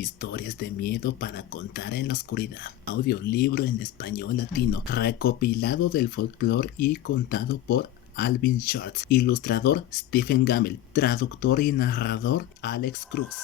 Historias de miedo para contar en la oscuridad. Audiolibro en español latino, recopilado del folclore y contado por Alvin Schwartz. Ilustrador Stephen Gammell. Traductor y narrador Alex Cruz.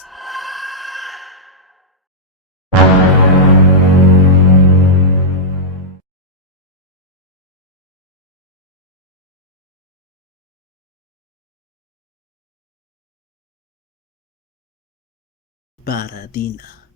Paradina.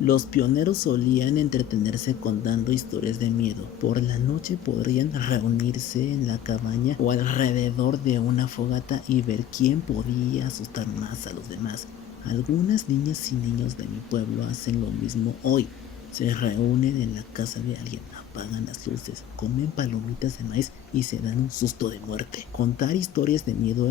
Los pioneros solían entretenerse contando historias de miedo. Por la noche podrían reunirse en la cabaña o alrededor de una fogata y ver quién podía asustar más a los demás. Algunas niñas y niños de mi pueblo hacen lo mismo hoy. Se reúnen en la casa de alguien, apagan las luces, comen palomitas de maíz y se dan un susto de muerte. Contar historias de miedo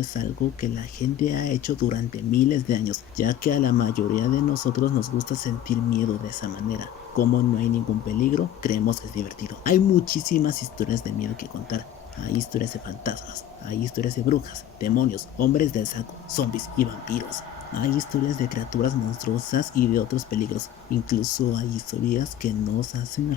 es algo que la gente ha hecho durante miles de años, ya que a la mayoría de nosotros nos gusta sentir miedo de esa manera. Como no hay ningún peligro, creemos que es divertido. Hay muchísimas historias de miedo que contar. Hay historias de fantasmas, hay historias de brujas, demonios, hombres del saco, zombies y vampiros. Hay historias de criaturas monstruosas y de otros peligros. Incluso hay historias que nos hacen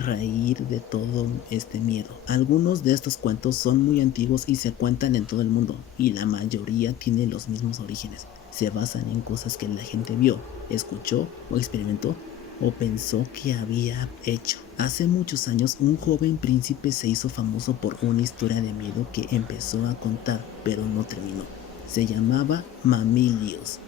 reír de todo este miedo. Algunos de estos cuentos son muy antiguos y se cuentan en todo el mundo, y la mayoría tienen los mismos orígenes. Se basan en cosas que la gente vio, escuchó o experimentó o pensó que había hecho. Hace muchos años un joven príncipe se hizo famoso por una historia de miedo que empezó a contar, pero no terminó. Se llamaba Mamilius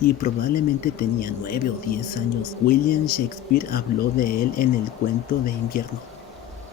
y probablemente tenía 9 o 10 años. William Shakespeare habló de él en el cuento de invierno.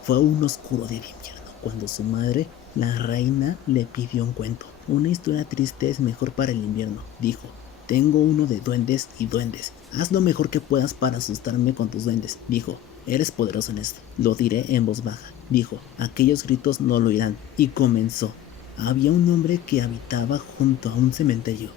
Fue un oscuro día de invierno cuando su madre, la reina, le pidió un cuento. Una historia triste es mejor para el invierno, dijo. Tengo uno de duendes y duendes. Haz lo mejor que puedas para asustarme con tus duendes, dijo. Eres poderoso en esto. Lo diré en voz baja, dijo. Aquellos gritos no lo oirán. Y comenzó. Había un hombre que habitaba junto a un cementerio.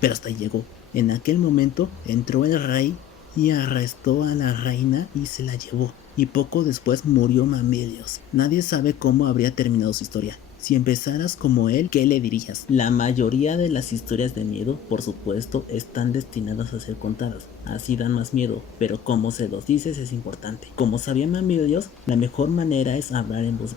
Pero hasta ahí llegó. En aquel momento entró el rey y arrestó a la reina y se la llevó. Y poco después murió Mamelios. Nadie sabe cómo habría terminado su historia. Si empezaras como él, ¿qué le dirías? La mayoría de las historias de miedo, por supuesto, están destinadas a ser contadas. Así dan más miedo, pero como se los dices es importante. Como sabía Mamelios, la mejor manera es hablar en voz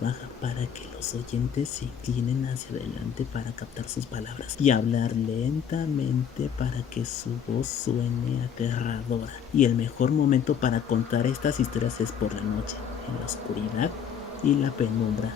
baja para que los oyentes se inclinen hacia adelante para captar sus palabras y hablar lentamente para que su voz suene aterradora. Y el mejor momento para contar estas historias es por la noche, en la oscuridad y la penumbra.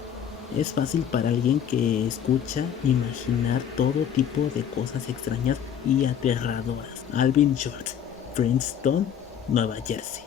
Es fácil para alguien que escucha imaginar todo tipo de cosas extrañas y aterradoras. Alvin Schwartz, Princeton, Nueva Jersey.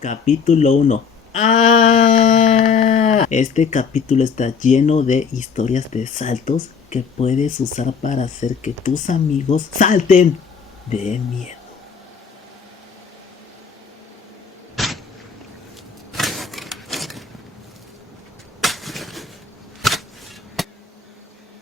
Capítulo 1. ¡Ah! Este capítulo está lleno de historias de saltos que puedes usar para hacer que tus amigos salten de miedo.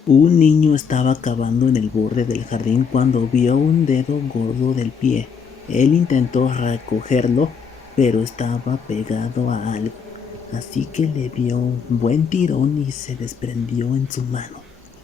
Un niño estaba cavando en el borde del jardín cuando vio un dedo gordo del pie. Él intentó recogerlo, pero estaba pegado a algo, así que le dio un buen tirón y se desprendió en su mano.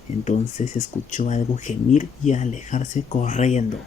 Entonces escuchó algo gemir y alejarse corriendo.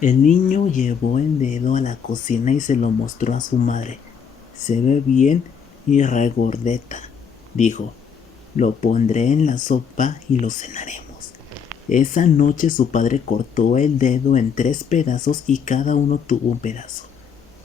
El niño llevó el dedo a la cocina y se lo mostró a su madre. Se ve bien y regordeta, dijo. Lo pondré en la sopa y lo cenaremos. Esa noche su padre cortó el dedo en 3 pedazos y cada uno tuvo un pedazo.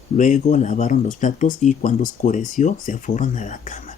Luego lavaron los platos y cuando oscureció se fueron a la cama.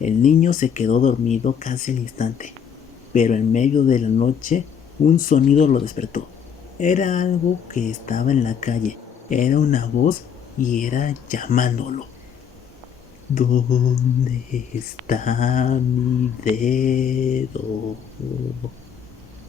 El niño se quedó dormido casi al instante, pero en medio de la noche un sonido lo despertó. Era algo que estaba en la calle, era una voz y era llamándolo. ¿Dónde está mi dedo?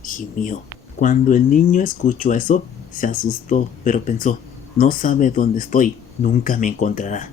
Gimió. Cuando el niño escuchó eso, se asustó, pero pensó, no sabe dónde estoy, nunca me encontrará.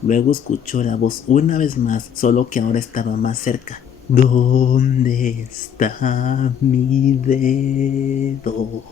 Luego escuchó la voz una vez más, solo que ahora estaba más cerca. ¿Dónde está mi dedo?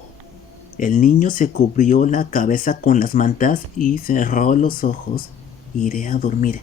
El niño se cubrió la cabeza con las mantas y cerró los ojos. Iré a dormir.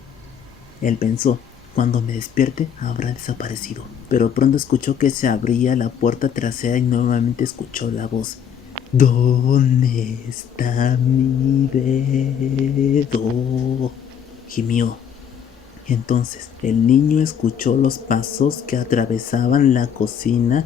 Él pensó, cuando me despierte habrá desaparecido. Pero pronto escuchó que se abría la puerta trasera y nuevamente escuchó la voz. ¿Dónde está mi dedo? Gimió. Entonces el niño escuchó los pasos que atravesaban la cocina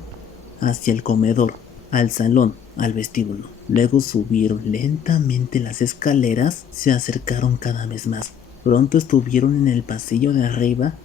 hacia el comedor, al salón, al vestíbulo. Luego subieron lentamente las escaleras, se acercaron cada vez más. Pronto estuvieron en el pasillo de arriba,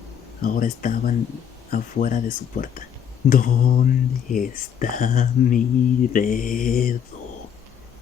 ahora estaban afuera de su puerta. ¿Dónde está mi dedo?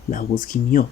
La voz gimió.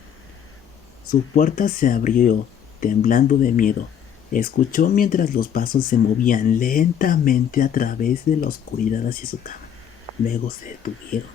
Su puerta se abrió, temblando de miedo. Escuchó mientras los pasos se movían lentamente a través de la oscuridad hacia su cama. Luego se detuvieron.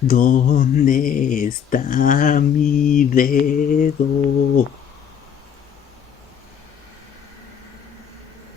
¿Dónde está mi dedo?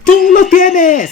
¡Tú lo tienes!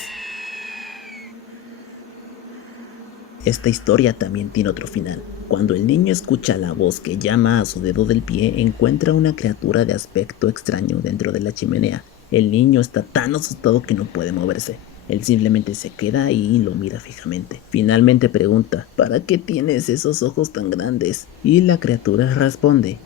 Esta historia también tiene otro final. Cuando el niño escucha la voz que llama a su dedo del pie, encuentra una criatura de aspecto extraño dentro de la chimenea. El niño está tan asustado que no puede moverse. Él simplemente se queda ahí y lo mira fijamente. Finalmente pregunta, ¿para qué tienes esos ojos tan grandes? Y la criatura responde,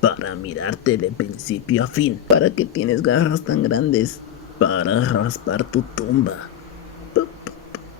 para mirarte de principio a fin. ¿Para qué tienes garras tan grandes? Para raspar tu tumba.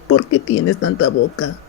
¿Por qué tienes tanta boca?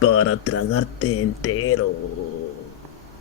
Para tragarte entero.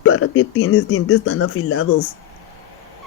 ¿Para qué tienes dientes tan afilados?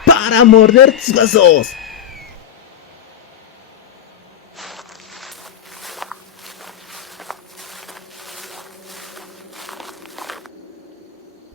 ¡Para morder tus huesos!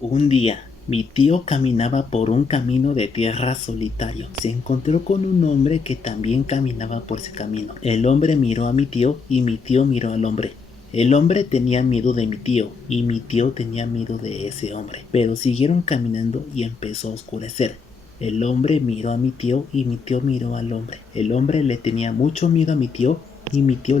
Un día, mi tío caminaba por un camino de tierra solitario. Se encontró con un hombre que también caminaba por ese camino. El hombre miró a mi tío y mi tío miró al hombre. El hombre tenía miedo de mi tío y mi tío tenía miedo de ese hombre. Pero siguieron caminando y empezó a oscurecer. El hombre miró a mi tío y mi tío miró al hombre. El hombre le tenía mucho miedo a mi tío y mi tío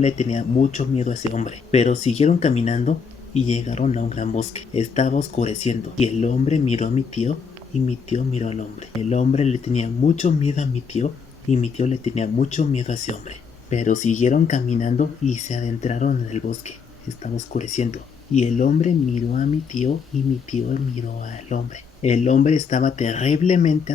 le tenía mucho miedo a ese hombre. Pero siguieron caminando y llegaron a un gran bosque. Estaba oscureciendo y el hombre miró a mi tío y mi tío miró al hombre. El hombre le tenía mucho miedo a mi tío y mi tío le tenía mucho miedo a ese hombre. Pero siguieron caminando y se adentraron en el bosque. Estaba oscureciendo y el hombre miró a mi tío y mi tío miró al hombre. El hombre estaba terriblemente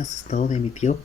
asustado de mi tío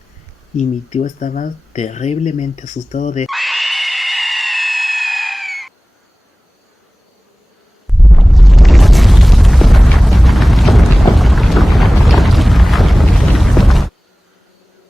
y mi tío estaba terriblemente asustado de...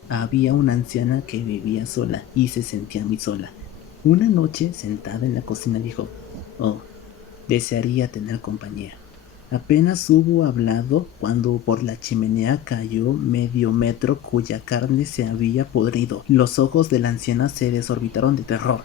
Había una anciana que vivía sola y se sentía muy sola. Una noche, sentada en la cocina, dijo, «Oh, desearía tener compañía». Apenas hubo hablado cuando por la chimenea cayó medio metro cuya carne se había podrido. Los ojos de la anciana se desorbitaron de terror.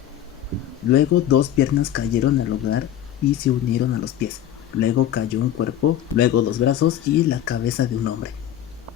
Luego 2 piernas cayeron al lugar y se unieron a los pies. Luego cayó un cuerpo, luego 2 brazos y la cabeza de un hombre.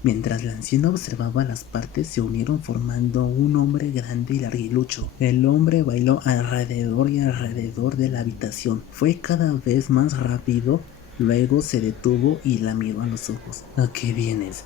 Mientras la anciana observaba las partes se unieron formando un hombre grande y larguilucho. El hombre bailó alrededor y alrededor de la habitación. Fue cada vez más rápido, luego se detuvo y la miró a los ojos. ¿A qué vienes?,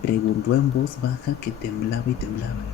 preguntó en voz baja que temblaba y temblaba.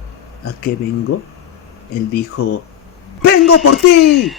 ¿A qué vengo? Él dijo, ¡vengo por ti!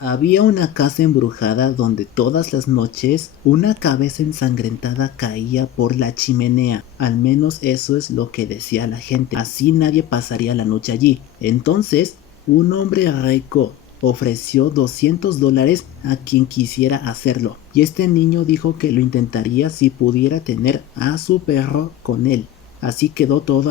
Había una casa embrujada donde todas las noches una cabeza ensangrentada caía por la chimenea. Al menos eso es lo que decía la gente. Así nadie pasaría la noche allí. Entonces, un hombre rico ofreció $200 a quien quisiera hacerlo. Y este niño dijo que lo intentaría si pudiera tener a su perro con él. Así quedó todo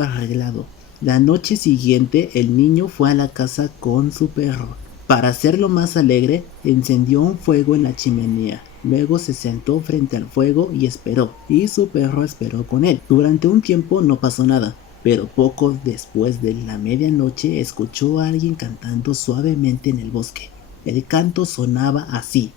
arreglado. La noche siguiente el niño fue a la casa con su perro. Para hacerlo más alegre, encendió un fuego en la chimenea. Luego se sentó frente al fuego y esperó, y su perro esperó con él. Durante un tiempo no pasó nada, pero poco después de la medianoche escuchó a alguien cantando suavemente en el bosque. El canto sonaba así: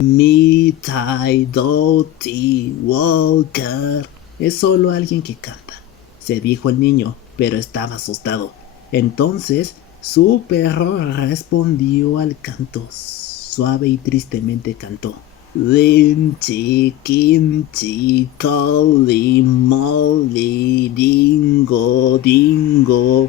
Mi Tai Do Ti Walker. Es solo alguien que canta, se dijo el niño, pero estaba asustado. Entonces, su perro respondió al canto. Suave y tristemente cantó. Limchi, kimchi, coli, molly, dingo, dingo.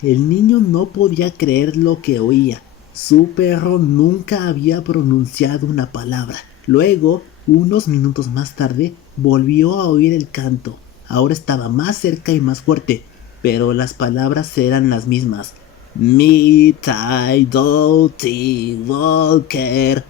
El niño no podía creer lo que oía. Su perro nunca había pronunciado una palabra. Luego, unos minutos más tarde, volvió a oír el canto. Ahora estaba más cerca y más fuerte, pero las palabras eran las mismas. Mitai Doti Walker.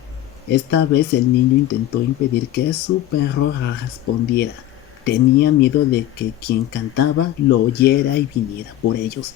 Esta vez el niño intentó impedir que su perro respondiera. Tenía miedo de que quien cantaba lo oyera y viniera por ellos.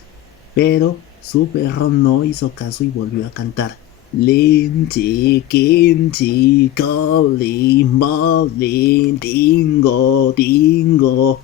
Pero su perro no hizo caso y volvió a cantar. Limchi, kimchi, coli, molly, dingo, dingo.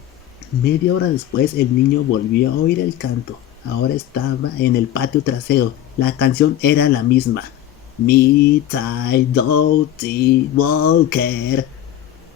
Media hora después el niño volvió a oír el canto. Ahora estaba en el patio trasero. La canción era la misma. Mitai Doti Walker.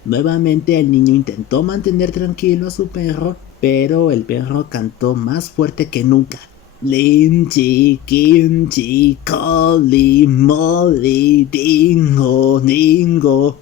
Nuevamente el niño intentó mantener tranquilo a su perro, pero el perro cantó más fuerte que nunca. Limchi, kimchi, coli, molly, dingo, dingo.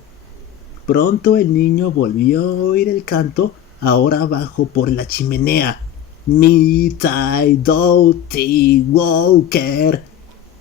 Pronto el niño volvió a oír el canto, ahora abajo por la chimenea. Mitai Doti Walker.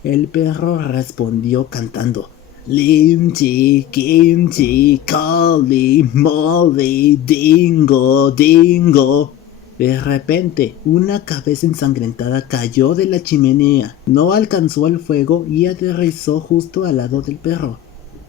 El perro respondió cantando. Limchi, kimchi, coli, molly, dingo, dingo. De repente, una cabeza ensangrentada cayó de la chimenea. No alcanzó el fuego y aterrizó justo al lado del perro.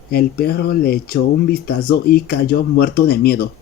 El perro le echó un vistazo y cayó muerto de miedo.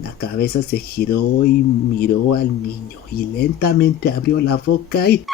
La cabeza se giró y miró al niño y lentamente abrió la boca y...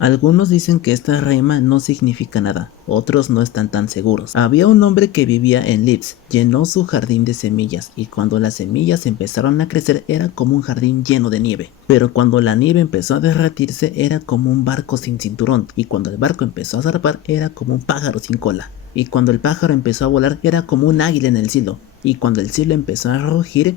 Algunos dicen que esta rima no significa nada, otros no están tan seguros. Había un hombre que vivía en Leeds, llenó su jardín de semillas y cuando las semillas empezaron a crecer era como un jardín lleno de nieve. Pero cuando la nieve empezó a derretirse era como un barco sin cinturón y cuando el barco empezó a zarpar era como un pájaro sin cola. Y cuando el pájaro empezó a volar era como un águila en el cielo. Y cuando el cielo empezó a rugir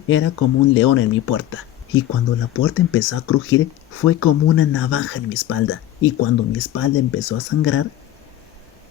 era como un león en mi puerta. Y cuando la puerta empezó a crujir, fue como una navaja en mi espalda. Y cuando mi espalda empezó a sangrar,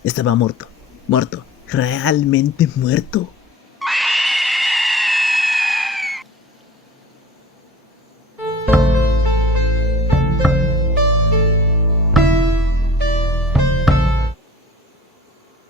estaba muerto, muerto, realmente muerto.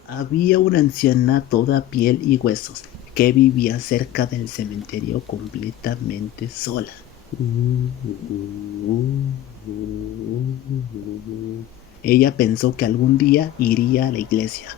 Había una anciana toda piel y huesos que vivía cerca del cementerio completamente sola. Ella pensó que algún día iría a la iglesia,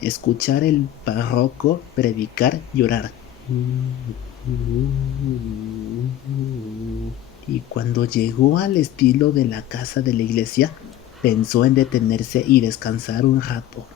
escuchar el párroco predicar y orar. Y cuando llegó al estilo de la casa de la iglesia, pensó en detenerse y descansar un rato.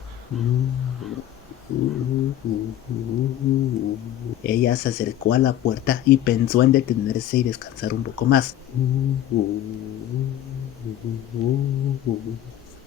Ella se acercó a la puerta y pensó en detenerse y descansar un poco más.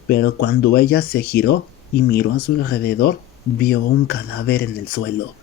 Pero cuando ella se giró y miró a su alrededor, vio un cadáver en el suelo.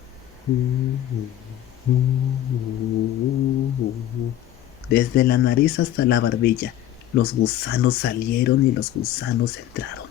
Desde la nariz hasta la barbilla, los gusanos salieron y los gusanos entraron.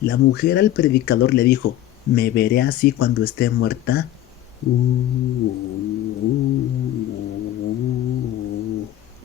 La mujer al predicador le dijo: ¿me veré así cuando esté muerta?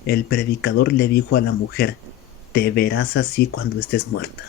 El predicador le dijo a la mujer: te verás así cuando estés muerta.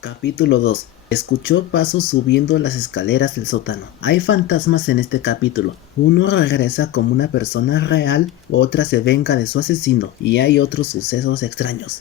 Capítulo 2. Escuchó pasos subiendo las escaleras del sótano. Hay fantasmas en este capítulo. Uno regresa como una persona real, otra se venga de su asesino y hay otros sucesos extraños.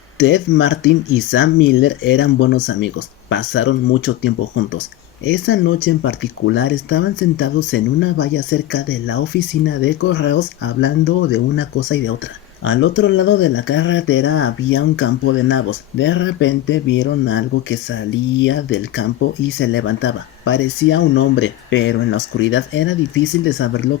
Ted Martin y Sam Miller eran buenos amigos, pasaron mucho tiempo juntos. Esa noche en particular estaban sentados en una valla cerca de la oficina de correos hablando de una cosa y de otra. Al otro lado de la carretera había un campo de nabos. De repente vieron algo que salía del campo y se levantaba. Parecía un hombre, pero en la oscuridad era difícil de saberlo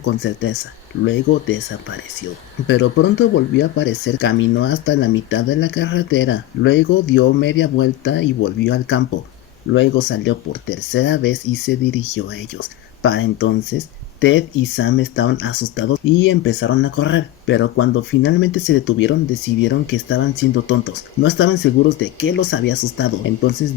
con certeza. Luego desapareció. Pero pronto volvió a aparecer, caminó hasta la mitad de la carretera, luego dio media vuelta y volvió al campo. Luego salió por tercera vez y se dirigió a ellos. Para entonces, Ted y Sam estaban asustados y empezaron a correr, pero cuando finalmente se detuvieron decidieron que estaban siendo tontos. No estaban seguros de qué los había asustado, entonces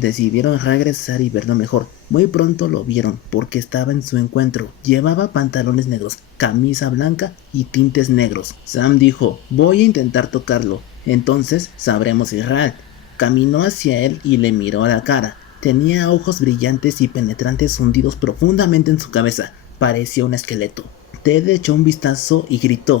decidieron regresar y verlo mejor. Muy pronto lo vieron porque estaba en su encuentro. Llevaba pantalones negros, camisa blanca y tintes negros. Sam dijo, voy a intentar tocarlo, entonces sabremos si es real. Caminó hacia él y le miró a la cara. Tenía ojos brillantes y penetrantes hundidos profundamente en su cabeza. Parecía un esqueleto. Ted echó un vistazo y gritó.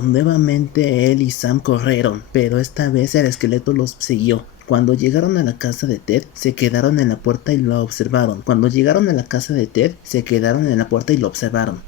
Nuevamente él y Sam corrieron, pero esta vez el esqueleto los siguió. Cuando llegaron a la casa de Ted, se quedaron en la puerta y lo observaron.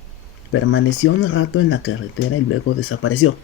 Permaneció un rato en la carretera y luego desapareció.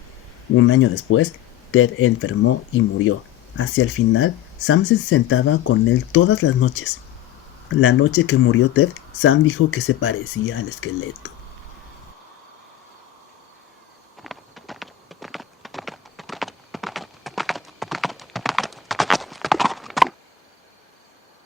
Un año después, Ted enfermó y murió. Hacia el final, Sam se sentaba con él todas las noches. La noche que murió Ted, Sam dijo que se parecía al esqueleto.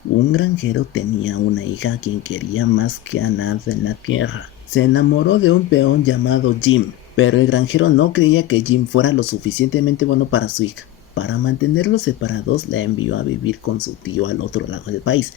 Un granjero tenía una hija a quien quería más que a nada en la tierra. Se enamoró de un peón llamado Jim, pero el granjero no creía que Jim fuera lo suficientemente bueno para su hija. Para mantenerlos separados, la envió a vivir con su tío al otro lado del país.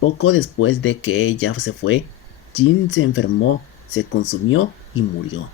Poco después de que ella se fue, Jim se enfermó, se consumió y murió.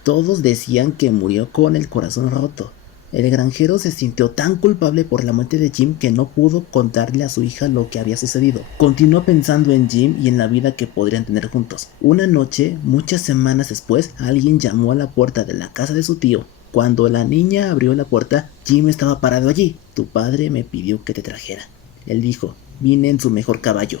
Todos decían que murió con el corazón roto. El granjero se sintió tan culpable por la muerte de Jim que no pudo contarle a su hija lo que había sucedido. Continuó pensando en Jim y en la vida que podrían tener juntos. Una noche, muchas semanas después, alguien llamó a la puerta de la casa de su tío. Cuando la niña abrió la puerta, Jim estaba parado allí. Tu padre me pidió que te trajera. Él dijo, vine en su mejor caballo.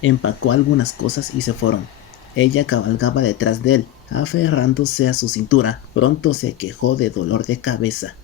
Empacó algunas cosas y se fueron. Ella cabalgaba detrás de él, aferrándose a su cintura. Pronto se quejó de dolor de cabeza.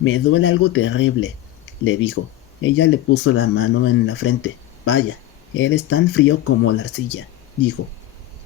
Me duele algo terrible, le dijo. Ella le puso la mano en la frente. Vaya, eres tan frío como la arcilla, dijo.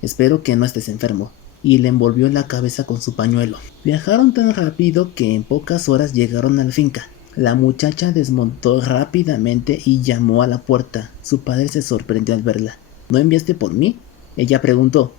Espero que no estés enfermo. Y le envolvió la cabeza con su pañuelo. Viajaron tan rápido que en pocas horas llegaron a la finca. La muchacha desmontó rápidamente y llamó a la puerta. Su padre se sorprendió al verla. ¿No enviaste por mí? Ella preguntó.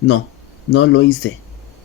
No, no lo hice,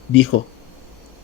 dijo.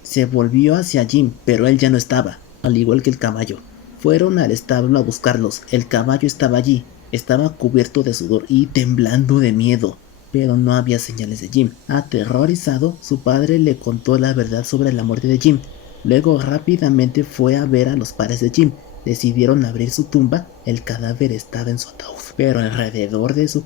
Se volvió hacia Jim, pero él ya no estaba, al igual que el caballo. Fueron al establo a buscarlos. El caballo estaba allí, estaba cubierto de sudor y temblando de miedo, pero no había señales de Jim. Aterrorizado, su padre le contó la verdad sobre la muerte de Jim. Luego rápidamente fue a ver a los padres de Jim. Decidieron abrir su tumba. El cadáver estaba en su ataúd, pero alrededor de su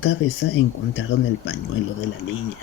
cabeza encontraron el pañuelo de la niña.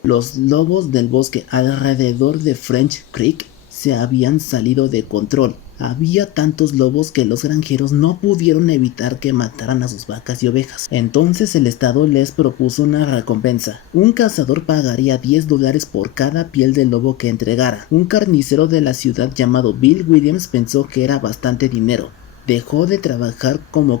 Los lobos del bosque alrededor de French Creek se habían salido de control. Había tantos lobos que los granjeros no pudieron evitar que mataran a sus vacas y ovejas. Entonces el estado les propuso una recompensa. Un cazador pagaría $10 por cada piel de lobo que entregara. Un carnicero de la ciudad llamado Bill Williams pensó que era bastante dinero. Dejó de trabajar como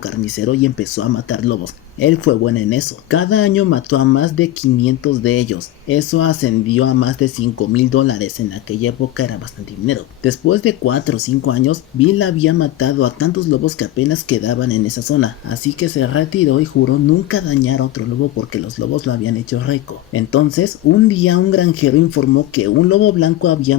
carnicero y empezó a matar lobos. Él fue bueno en eso. Cada año mató a más de 500 de ellos. Eso ascendió a más de $5,000. En aquella época era bastante dinero. Después de 4 o 5 años, Bill había matado a tantos lobos que apenas quedaban en esa zona. Así que se retiró y juró nunca dañar a otro lobo porque los lobos lo habían hecho rico. Entonces, un día un granjero informó que un lobo blanco había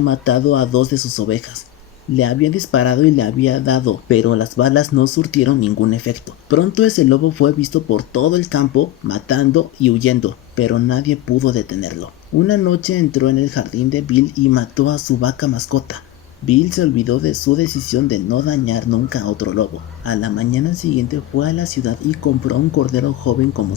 matado a 2 de sus ovejas. Le había disparado y le había dado, pero las balas no surtieron ningún efecto. Pronto ese lobo fue visto por todo el campo, matando y huyendo, pero nadie pudo detenerlo. Una noche entró en el jardín de Bill y mató a su vaca mascota. Bill se olvidó de su decisión de no dañar nunca a otro lobo. A la mañana siguiente fue a la ciudad y compró un cordero joven como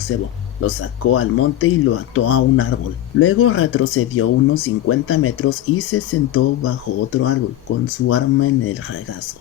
cebo. Lo sacó al monte y lo ató a un árbol. Luego retrocedió unos 50 metros y se sentó bajo otro árbol con su arma en el regazo.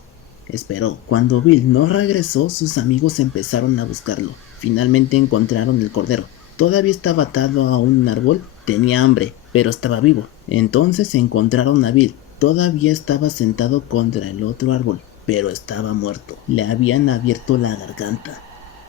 Esperó. Cuando Bill no regresó, sus amigos empezaron a buscarlo. Finalmente encontraron el cordero. Todavía estaba atado a un árbol, tenía hambre, pero estaba vivo. Entonces encontraron a Bill. Todavía estaba sentado contra el otro árbol, pero estaba muerto. Le habían abierto la garganta.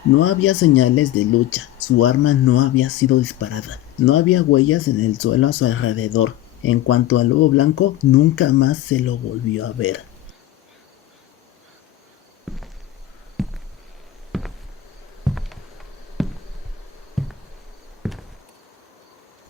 No había señales de lucha, su arma no había sido disparada, no había huellas en el suelo a su alrededor. En cuanto al lobo blanco, nunca más se lo volvió a ver.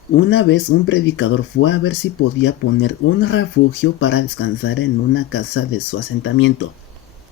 Una vez un predicador fue a ver si podía poner un refugio para descansar en una casa de su asentamiento.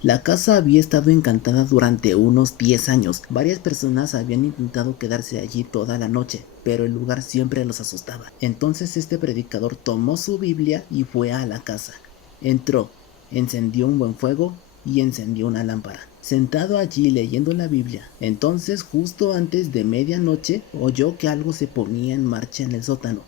La casa había estado encantada durante unos 10 años. Varias personas habían intentado quedarse allí toda la noche, pero el lugar siempre los asustaba. Entonces este predicador tomó su Biblia y fue a la casa. Entró, encendió un buen fuego y encendió una lámpara. Sentado allí leyendo la Biblia, entonces justo antes de medianoche oyó que algo se ponía en marcha en el sótano,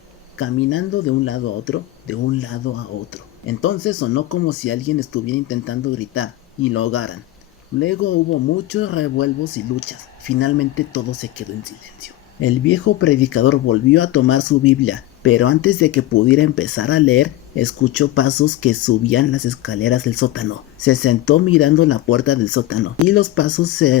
caminando de un lado a otro, de un lado a otro. Entonces sonó como si alguien estuviera intentando gritar y lo ahogaran. Luego hubo muchos revuelvos y luchas. Finalmente todo se quedó en silencio. El viejo predicador volvió a tomar su Biblia, pero antes de que pudiera empezar a leer, escuchó pasos que subían las escaleras del sótano. Se sentó mirando la puerta del sótano y los pasos se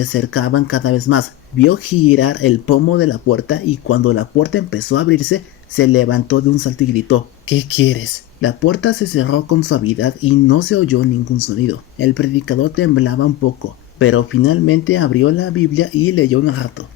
acercaban cada vez más. Vio girar el pomo de la puerta y cuando la puerta empezó a abrirse, se levantó de un salto y gritó: ¿Qué quieres? La puerta se cerró con suavidad y no se oyó ningún sonido. El predicador temblaba un poco, pero finalmente abrió la Biblia y leyó un rato.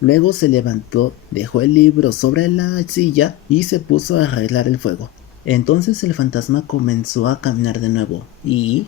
Luego se levantó, dejó el libro sobre la silla y se puso a arreglar el fuego. Entonces el fantasma comenzó a caminar de nuevo y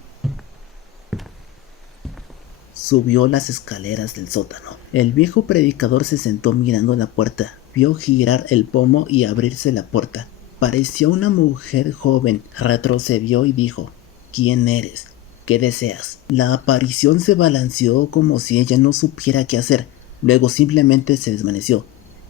subió las escaleras del sótano. El viejo predicador se sentó mirando la puerta, vio girar el pomo y abrirse la puerta. Parecía una mujer joven. Retrocedió y dijo: ¿Quién eres? ¿Qué deseas? La aparición se balanceó como si ella no supiera qué hacer. Luego simplemente se desvaneció.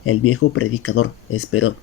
El viejo predicador esperó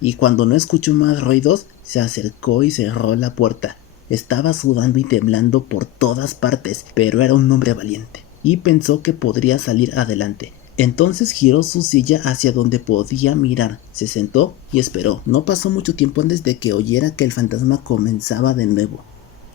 y cuando no escuchó más ruidos, se acercó y cerró la puerta. Estaba sudando y temblando por todas partes, pero era un hombre valiente y pensó que podría salir adelante. Entonces giró su silla hacia donde podía mirar, se sentó y esperó. No pasó mucho tiempo antes de que oyera que el fantasma comenzaba de nuevo,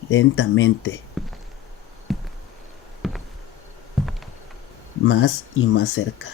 lentamente, más y más cerca.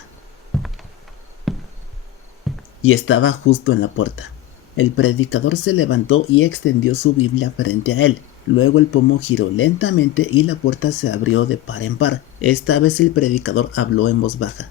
Y estaba justo en la puerta. El predicador se levantó y extendió su Biblia frente a él. Luego el pomo giró lentamente y la puerta se abrió de par en par. Esta vez el predicador habló en voz baja.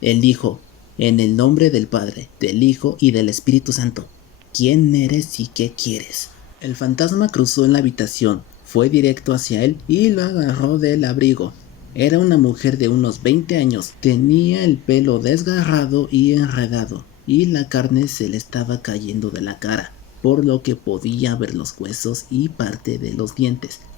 Él dijo: en el nombre del Padre, del Hijo y del Espíritu Santo, ¿quién eres y qué quieres? El fantasma cruzó en la habitación, fue directo hacia él y lo agarró del abrigo. Era una mujer de unos 20 años, tenía el pelo desgarrado y enredado, y la carne se le estaba cayendo de la cara, por lo que podía ver los huesos y parte de los dientes.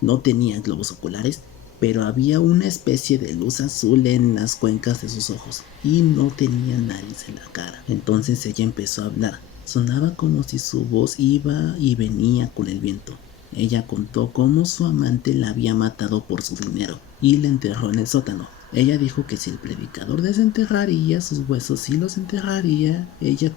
No tenía globos oculares, pero había una especie de luz azul en las cuencas de sus ojos, y no tenía nariz en la cara. Entonces ella empezó a hablar. Sonaba como si su voz iba y venía con el viento. Ella contó cómo su amante la había matado por su dinero y la enterró en el sótano. Ella dijo que si el predicador desenterraría sus huesos y los enterraría, ella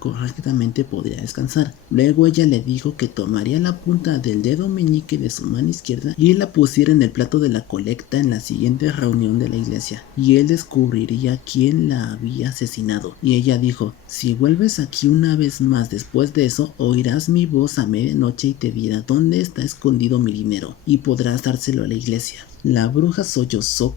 correctamente podría descansar. Luego ella le dijo que tomaría la punta del dedo meñique de su mano izquierda y la pusiera en el plato de la colecta en la siguiente reunión de la iglesia, y él descubriría quién la había asesinado. Y ella dijo: si vuelves aquí una vez más después de eso, oirás mi voz a medianoche y te dirá dónde está escondido mi dinero, y podrás dárselo a la iglesia. La bruja sollozó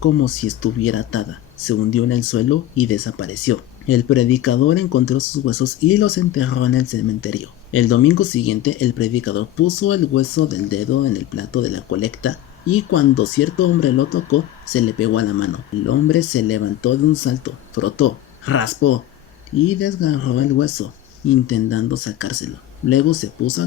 como si estuviera atada, se hundió en el suelo y desapareció. El predicador encontró sus huesos y los enterró en el cementerio. El domingo siguiente, el predicador puso el hueso del dedo en el plato de la colecta y cuando cierto hombre lo tocó, se le pegó a la mano. El hombre se levantó de un salto, frotó, raspó y desgarró el hueso, intentando sacárselo. Luego se puso a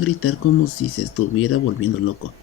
gritar como si se estuviera volviendo loco.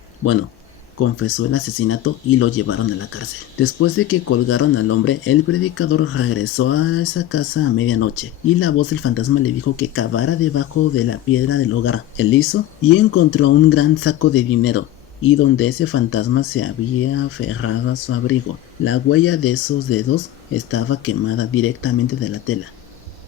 Confesó el asesinato y lo llevaron a la cárcel. Después de que colgaron al hombre, el predicador regresó a esa casa a medianoche y la voz del fantasma le dijo que cavara debajo de la piedra del hogar. Él hizo y encontró un gran saco de dinero. y donde ese fantasma se había aferrado a su abrigo. La huella de esos dedos estaba quemada directamente de la tela.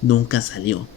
Nunca salió.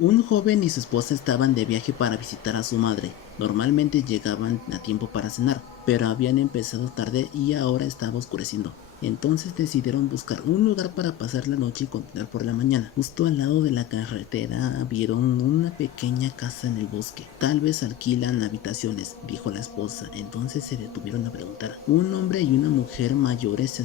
Un joven y su esposa estaban de viaje para visitar a su madre. Normalmente llegaban a tiempo para cenar, pero habían empezado tarde y ahora estaba oscureciendo. Entonces decidieron buscar un lugar para pasar la noche y continuar por la mañana. Justo al lado de la carretera vieron una pequeña casa en el bosque. Tal vez alquilan habitaciones, dijo la esposa. Entonces se detuvieron a preguntar. Un hombre y una mujer mayores se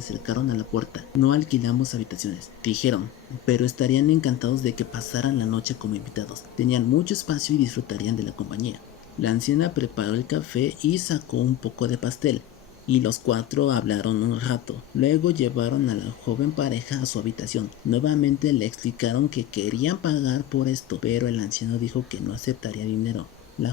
acercaron a la puerta. No alquilamos habitaciones, dijeron, pero estarían encantados de que pasaran la noche como invitados. Tenían mucho espacio y disfrutarían de la compañía. La anciana preparó el café y sacó un poco de pastel, y los cuatro hablaron un rato. Luego llevaron a la joven pareja a su habitación. Nuevamente le explicaron que querían pagar por esto, pero el anciano dijo que no aceptaría dinero. La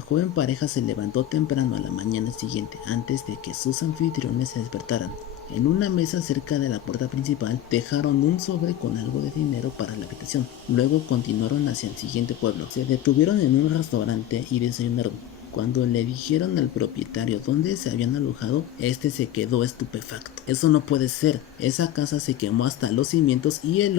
joven pareja se levantó temprano a la mañana siguiente, antes de que sus anfitriones se despertaran. En una mesa cerca de la puerta principal dejaron un sobre con algo de dinero para la habitación. Luego continuaron hacia el siguiente pueblo. Se detuvieron en un restaurante y desayunaron. Cuando le dijeron al propietario dónde se habían alojado, este se quedó estupefacto. Eso no puede ser. Esa casa se quemó hasta los cimientos y el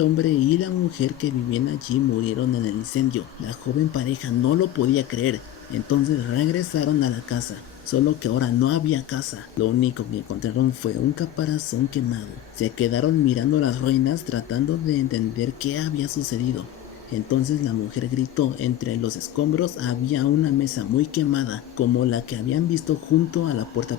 hombre y la mujer que vivían allí murieron en el incendio. La joven pareja no lo podía creer. Entonces regresaron a la casa. Solo que ahora no había casa. Lo único que encontraron fue un caparazón quemado. Se quedaron mirando las ruinas tratando de entender qué había sucedido. Entonces la mujer gritó. Entre los escombros había una mesa muy quemada, como la que habían visto junto a la puerta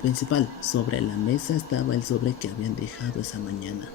principal. Sobre la mesa estaba el sobre que habían dejado esa mañana.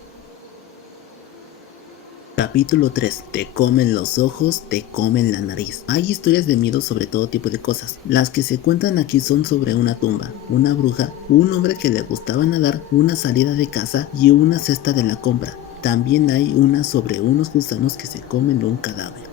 Capítulo 3. Te comen los ojos, te comen la nariz. Hay historias de miedo sobre todo tipo de cosas. Las que se cuentan aquí son sobre una tumba, una bruja, un hombre que le gustaba nadar, una salida de casa y una cesta de la compra. También hay una sobre unos gusanos que se comen un cadáver.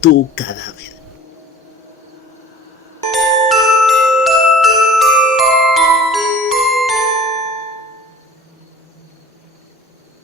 Tu cadáver.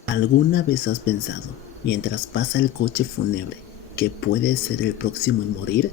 ¿Alguna vez has pensado, mientras pasa el coche fúnebre, que puedes ser el próximo en morir?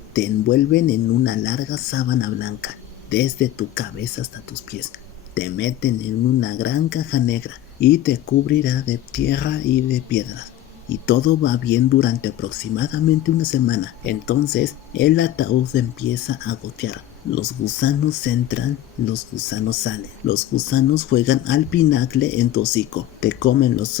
Te envuelven en una larga sábana blanca, desde tu cabeza hasta tus pies. Te meten en una gran caja negra y te cubrirá de tierra y de piedras. Y todo va bien durante aproximadamente una semana. Entonces el ataúd empieza a gotear. Los gusanos entran, los gusanos salen. Los gusanos juegan al pinacle en tu hocico. Te comen los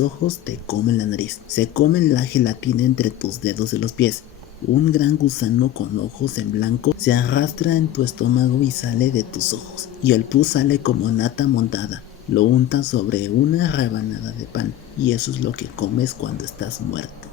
ojos, te comen la nariz. Se comen la gelatina entre tus dedos de los pies. Un gran gusano con ojos en blanco se arrastra en tu estómago y sale de tus ojos. Y el pus sale como nata montada. Lo untas sobre una rebanada de pan. Y eso es lo que comes cuando estás muerto.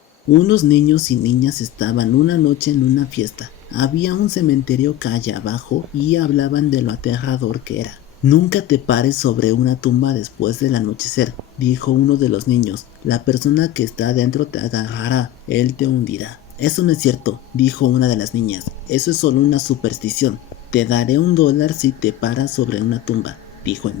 Unos niños y niñas estaban una noche en una fiesta. Había un cementerio calle abajo y hablaban de lo aterrador que era. Nunca te pares sobre una tumba después del anochecer, dijo uno de los niños. La persona que está adentro te agarrará, él te hundirá. Eso no es cierto, dijo una de las niñas. Eso es solo una superstición. Te daré $1 si te paras sobre una tumba, dijo el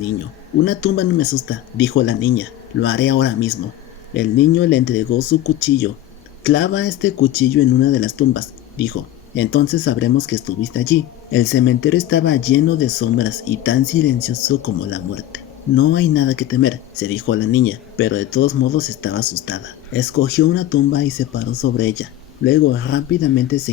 niño. Una tumba no me asusta, dijo la niña. Lo haré ahora mismo. El niño le entregó su cuchillo. Clava este cuchillo en una de las tumbas, dijo. Entonces sabremos que estuviste allí. El cementerio estaba lleno de sombras y tan silencioso como la muerte. No hay nada que temer, se dijo a la niña, pero de todos modos estaba asustada. Escogió una tumba y se paró sobre ella. Luego rápidamente se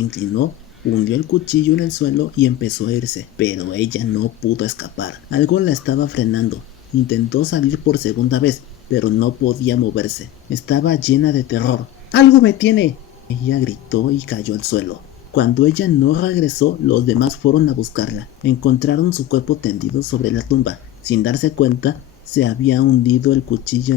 inclinó, hundió el cuchillo en el suelo y empezó a irse, pero ella no pudo escapar. Algo la estaba frenando. Intentó salir por segunda vez, pero no podía moverse. Estaba llena de terror. ¡Algo me tiene!, ella gritó y cayó al suelo. Cuando ella no regresó, los demás fueron a buscarla. Encontraron su cuerpo tendido sobre la tumba. Sin darse cuenta, se había hundido el cuchillo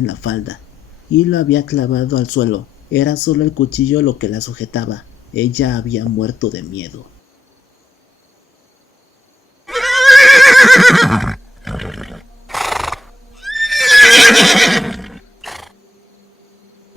en la falda y lo había clavado al suelo. Era solo el cuchillo lo que la sujetaba. Ella había muerto de miedo.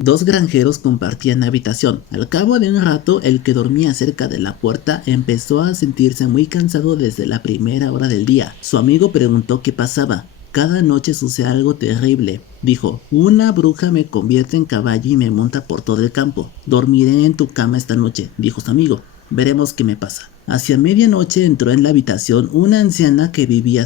Dos granjeros compartían habitación. Al cabo de un rato, el que dormía cerca de la puerta empezó a sentirse muy cansado desde la primera hora del día. Su amigo preguntó qué pasaba. Cada noche sucede algo terrible, dijo. Una bruja me convierte en caballo y me monta por todo el campo. Dormiré en tu cama esta noche, dijo su amigo. Veremos qué me pasa. Hacia medianoche entró en la habitación una anciana que vivía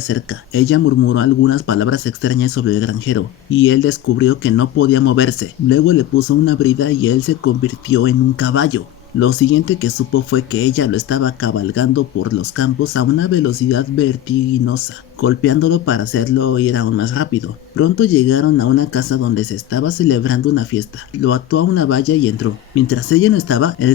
cerca. Ella murmuró algunas palabras extrañas sobre el granjero, y él descubrió que no podía moverse. Luego le puso una brida y él se convirtió en un caballo. Lo siguiente que supo fue que ella lo estaba cabalgando por los campos a una velocidad vertiginosa, golpeándolo para hacerlo ir aún más rápido. Pronto llegaron a una casa donde se estaba celebrando una fiesta. Lo ató a una valla y entró. Mientras ella no estaba, el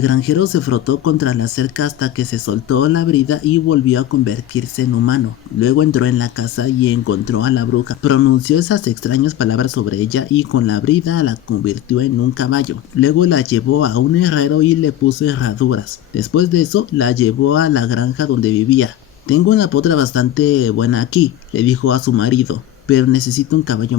granjero se frotó contra la cerca hasta que se soltó la brida y volvió a convertirse en humano. Luego entró en la casa y encontró a la bruja. Pronunció esas extrañas palabras sobre ella y con la brida la convirtió en un caballo. Luego la llevó a un herrero y le puso herraduras. Después de eso, la llevó a la granja donde vivía. Tengo una potra bastante buena aquí, le dijo a su marido, pero necesito un caballo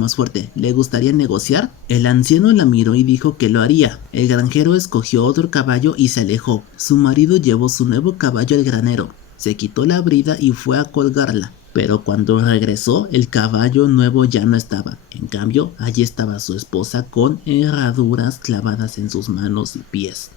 más fuerte. ¿Le gustaría negociar? El anciano la miró y dijo que lo haría. El granjero escogió otro caballo y se alejó. Su marido llevó su nuevo caballo al granero. Se quitó la brida y fue a colgarla. Pero cuando regresó, el caballo nuevo ya no estaba. En cambio, allí estaba su esposa con herraduras clavadas en sus manos y pies.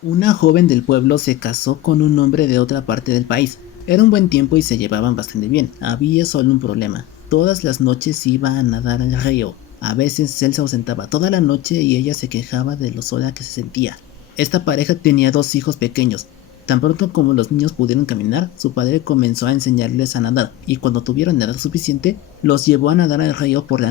Una joven del pueblo se casó con un hombre de otra parte del país. Era un buen tiempo y se llevaban bastante bien. Había solo un problema. Todas las noches iba a nadar al río. A veces él se ausentaba toda la noche y ella se quejaba de lo sola que se sentía. Esta pareja tenía dos hijos pequeños. Tan pronto como los niños pudieron caminar, su padre comenzó a enseñarles a nadar, y cuando tuvieron edad suficiente, los llevó a nadar al río por la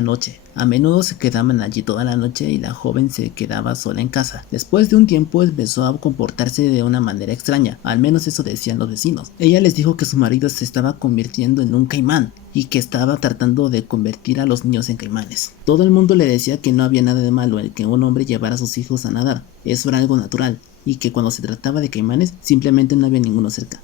noche. A menudo se quedaban allí toda la noche y la joven se quedaba sola en casa. Después de un tiempo empezó a comportarse de una manera extraña, al menos eso decían los vecinos. Ella les dijo que su marido se estaba convirtiendo en un caimán, y que estaba tratando de convertir a los niños en caimanes. Todo el mundo le decía que no había nada de malo en que un hombre llevara a sus hijos a nadar, eso era algo natural, y que cuando se trataba de caimanes simplemente no había ninguno cerca,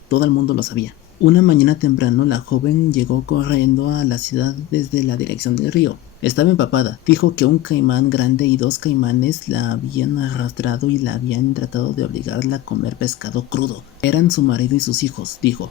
todo el mundo lo sabía. Una mañana temprano la joven llegó corriendo a la ciudad desde la dirección del río. Estaba empapada. Dijo que un caimán grande y dos caimanes la habían arrastrado y la habían tratado de obligarla a comer pescado crudo. Eran su marido y sus hijos, dijo,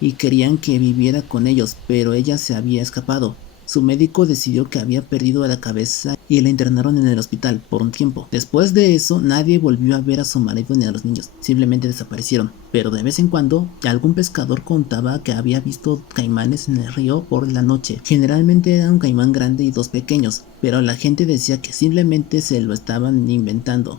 y querían que viviera con ellos, pero ella se había escapado. Su médico decidió que había perdido la cabeza y la internaron en el hospital por un tiempo. Después de eso, nadie volvió a ver a su marido ni a los niños, simplemente desaparecieron. Pero de vez en cuando, algún pescador contaba que había visto caimanes en el río por la noche. Generalmente era un caimán grande y dos pequeños, pero la gente decía que simplemente se lo estaban inventando.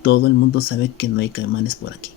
Todo el mundo sabe que no hay caimanes por aquí.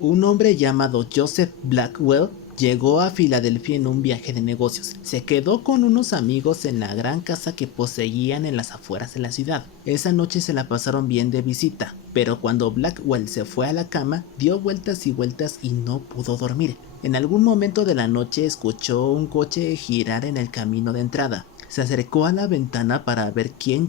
Un hombre llamado Joseph Blackwell llegó a Filadelfia en un viaje de negocios. Se quedó con unos amigos en la gran casa que poseían en las afueras de la ciudad. Esa noche se la pasaron bien de visita, pero cuando Blackwell se fue a la cama, dio vueltas y vueltas y no pudo dormir. En algún momento de la noche escuchó un coche girar en el camino de entrada. Se acercó a la ventana para ver quién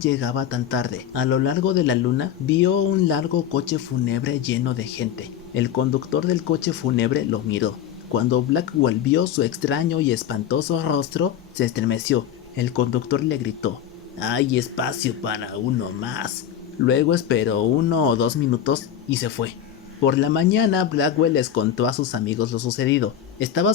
llegaba tan tarde. A lo largo de la luna vio un largo coche fúnebre lleno de gente. El conductor del coche fúnebre lo miró. Cuando Blackwell vio su extraño y espantoso rostro, se estremeció. El conductor le gritó: «Hay espacio para uno más». Luego esperó 1 o 2 minutos y se fue. Por la mañana, Blackwell les contó a sus amigos lo sucedido. «Estaba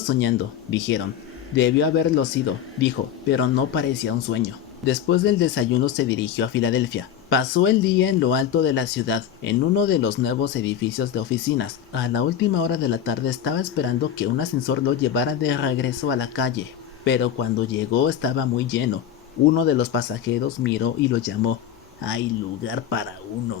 soñando», dijeron. «Debió haberlo sido», dijo, pero no parecía un sueño. Después del desayuno se dirigió a Filadelfia. Pasó el día en lo alto de la ciudad, en uno de los nuevos edificios de oficinas. A la última hora de la tarde estaba esperando que un ascensor lo llevara de regreso a la calle, pero cuando llegó estaba muy lleno. Uno de los pasajeros miró y lo llamó. «Hay lugar para uno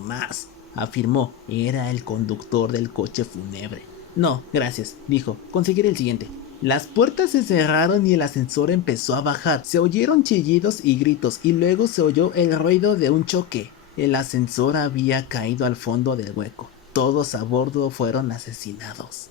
más», afirmó. Era el conductor del coche fúnebre. «No, gracias», dijo. «Conseguiré el siguiente». Las puertas se cerraron y el ascensor empezó a bajar. Se oyeron chillidos y gritos y luego se oyó el ruido de un choque. El ascensor había caído al fondo del hueco. Todos a bordo fueron asesinados.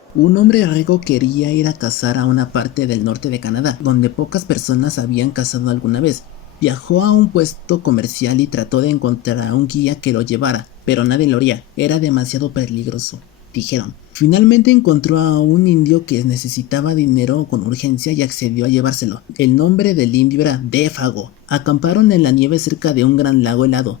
Un hombre rico quería ir a cazar a una parte del norte de Canadá, donde pocas personas habían cazado alguna vez. Viajó a un puesto comercial y trató de encontrar a un guía que lo llevara, pero nadie lo haría, era demasiado peligroso, dijeron. Finalmente encontró a un indio que necesitaba dinero con urgencia y accedió a llevárselo. El nombre del indio era Défago. Acamparon en la nieve cerca de un gran lago helado.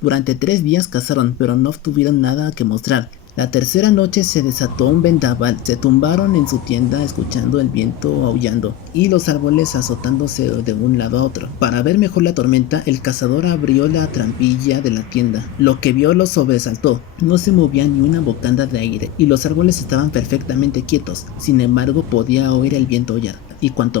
Durante 3 días cazaron, pero no obtuvieron nada que mostrar. La tercera noche se desató un vendaval, se tumbaron en su tienda escuchando el viento aullando y los árboles azotándose de un lado a otro. Para ver mejor la tormenta, el cazador abrió la trampilla de la tienda. Lo que vio lo sobresaltó. No se movía ni una bocanda de aire y los árboles estaban perfectamente quietos. Sin embargo, podía oír el viento aullar. Y cuanto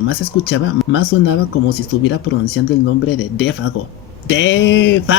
más escuchaba, más sonaba como si estuviera pronunciando el nombre de Défago. ¡Défago!,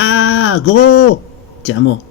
llamó.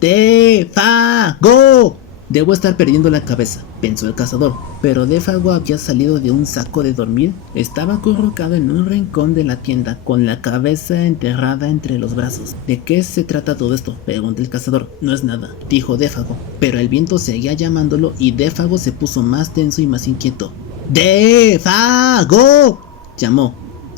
¡Défago! Debo estar perdiendo la cabeza, pensó el cazador, pero Défago había salido de un saco de dormir. Estaba acurrucado en un rincón de la tienda, con la cabeza enterrada entre los brazos. ¿De qué se trata todo esto?, preguntó el cazador. No es nada, dijo Défago, pero el viento seguía llamándolo y Défago se puso más tenso y más inquieto. ¡Défago!, llamó.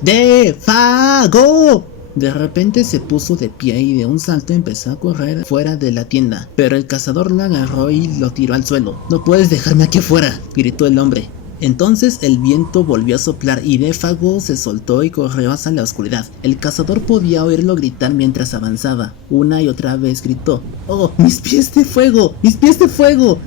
¡Défago! De repente se puso de pie y de un salto empezó a correr fuera de la tienda, pero el cazador lo agarró y lo tiró al suelo. «No puedes dejarme aquí afuera», gritó el hombre. Entonces el viento volvió a soplar y Défago se soltó y corrió hacia la oscuridad. El cazador podía oírlo gritar mientras avanzaba. Una y otra vez gritó: «¡Oh, mis pies de fuego! ¡Mis pies de fuego!».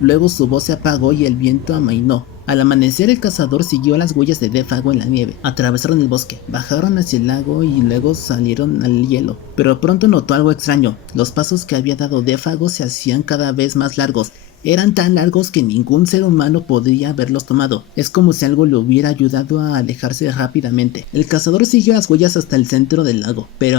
Luego su voz se apagó y el viento amainó. Al amanecer el cazador siguió las huellas de Défago en la nieve. Atravesaron el bosque, bajaron hacia el lago y luego salieron al hielo. Pero pronto notó algo extraño. Los pasos que había dado Défago se hacían cada vez más largos. Eran tan largos que ningún ser humano podría haberlos tomado. Es como si algo le hubiera ayudado a alejarse rápidamente. El cazador siguió las huellas hasta el centro del lago, pero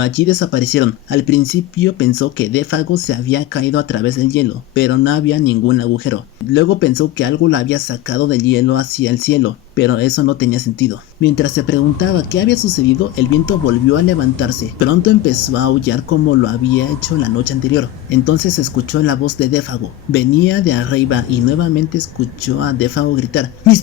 allí desaparecieron. Al principio pensó que Défago se había caído a través del hielo, pero no había ningún agujero. Luego pensó que algo lo había sacado del hielo hacia el cielo, pero eso no tenía sentido. Mientras se preguntaba qué había sucedido, el viento volvió a levantarse. Pronto empezó a aullar como lo había hecho la noche anterior. Entonces escuchó la voz de Défago. Venía de arriba y nuevamente escuchó a Défago gritar: «¡Mis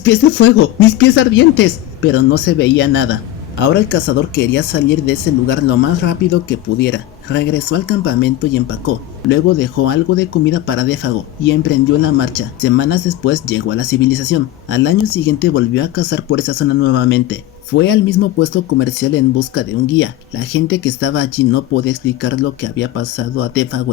pies de fuego! ¡Mis pies ardientes!». Pero no se veía nada. Ahora el cazador quería salir de ese lugar lo más rápido que pudiera. Regresó al campamento y empacó. Luego dejó algo de comida para Défago y emprendió la marcha. Semanas después llegó a la civilización. Al año siguiente volvió a cazar por esa zona nuevamente. Fue al mismo puesto comercial en busca de un guía. La gente que estaba allí no podía explicar lo que había pasado a Défago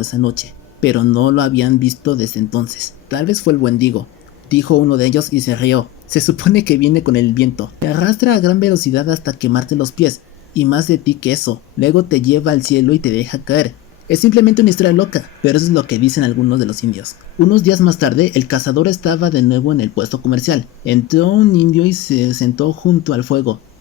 esa noche, pero no lo habían visto desde entonces. Tal vez fue el Wendigo, dijo uno de ellos y se rió. Se supone que viene con el viento. Te arrastra a gran velocidad hasta quemarte los pies. Y más de ti que eso. Luego te lleva al cielo y te deja caer. Es simplemente una historia loca, pero eso es lo que dicen algunos de los indios. Unos días más tarde, el cazador estaba de nuevo en el puesto comercial. Entró un indio y se sentó junto al fuego.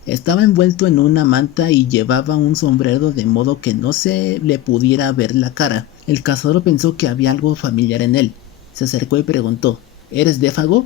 Estaba envuelto en una manta y llevaba un sombrero de modo que no se le pudiera ver la cara. El cazador pensó que había algo familiar en él. Se acercó y preguntó: «¿Eres Défago?».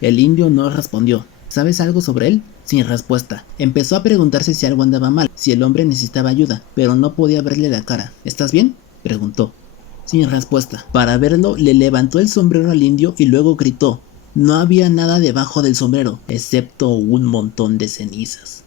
El indio no respondió. ¿Sabes algo sobre él? Sin respuesta. Empezó a preguntarse si algo andaba mal, si el hombre necesitaba ayuda, pero no podía verle la cara. ¿Estás bien?, preguntó. Sin respuesta. Para verlo, le levantó el sombrero al indio y luego gritó. No había nada debajo del sombrero, excepto un montón de cenizas.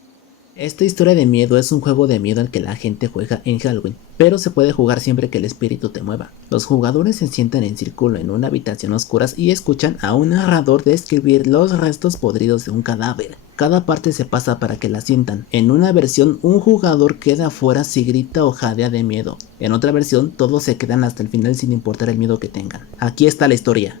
Esta historia de miedo es un juego de miedo al que la gente juega en Halloween, pero se puede jugar siempre que el espíritu te mueva. Los jugadores se sientan en círculo en una habitación oscura y escuchan a un narrador describir los restos podridos de un cadáver. Cada parte se pasa para que la sientan. En una versión, un jugador queda afuera si grita o jadea de miedo. En otra versión, todos se quedan hasta el final sin importar el miedo que tengan. Aquí está la historia.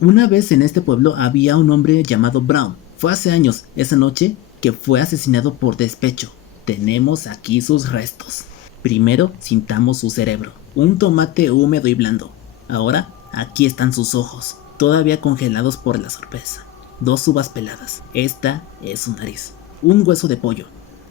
Una vez en este pueblo había un hombre llamado Brown. Fue hace años, esa noche, que fue asesinado por despecho. Tenemos aquí sus restos. Primero, sintamos su cerebro. Un tomate húmedo y blando. Ahora, aquí están sus ojos, todavía congelados por la sorpresa. 2 uvas peladas. Esta es su nariz. Un hueso de pollo.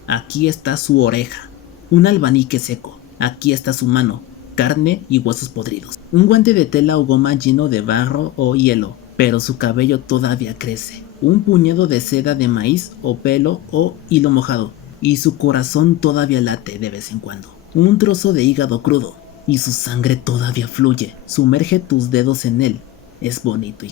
Aquí está su oreja. Un albanique seco. Aquí está su mano. Carne y huesos podridos. Un guante de tela o goma lleno de barro o hielo, pero su cabello todavía crece. un puñado de seda de maíz o pelo o hilo mojado, y su corazón todavía late de vez en cuando. Un trozo de hígado crudo, y su sangre todavía fluye. Sumerge tus dedos en él. Es bonito y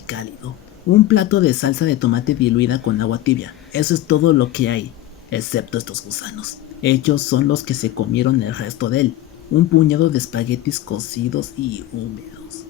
cálido. Un plato de salsa de tomate diluida con agua tibia. Eso es todo lo que hay, excepto estos gusanos. Ellos son los que se comieron el resto de él. Un puñado de espaguetis cocidos y húmedos.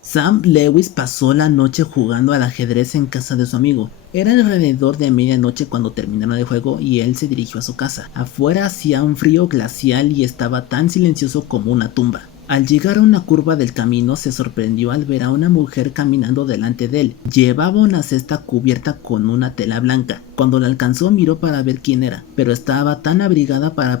Sam Lewis pasó la noche jugando al ajedrez en casa de su amigo. Era alrededor de medianoche cuando terminaron el juego y él se dirigió a su casa. Afuera hacía un frío glacial y estaba tan silencioso como una tumba. Al llegar a una curva del camino se sorprendió al ver a una mujer caminando delante de él. Llevaba una cesta cubierta con una tela blanca. Cuando la alcanzó miró para ver quién era, pero estaba tan abrigada para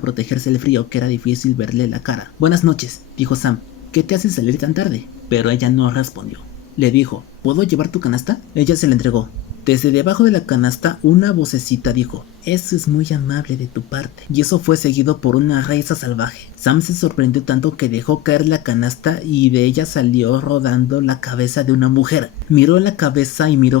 protegerse del frío que era difícil verle la cara. Buenas noches, dijo Sam. ¿Qué te hace salir tan tarde? Pero ella no respondió. Le dijo, ¿puedo llevar tu canasta? Ella se la entregó. Desde debajo de la canasta una vocecita dijo, eso es muy amable de tu parte. Y eso fue seguido por una risa salvaje. Sam se sorprendió tanto que dejó caer la canasta y de ella salió rodando la cabeza de una mujer. Miró la cabeza y miró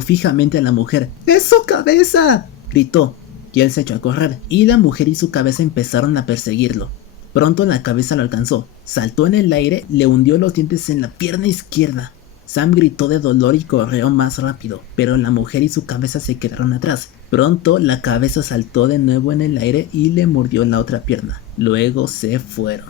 fijamente a la mujer. ¡Es su cabeza!, gritó. Y él se echó a correr, y la mujer y su cabeza empezaron a perseguirlo. Pronto la cabeza lo alcanzó, saltó en el aire, le hundió los dientes en la pierna izquierda. Sam gritó de dolor y corrió más rápido, pero la mujer y su cabeza se quedaron atrás. Pronto la cabeza saltó de nuevo en el aire y le mordió la otra pierna. Luego se fueron.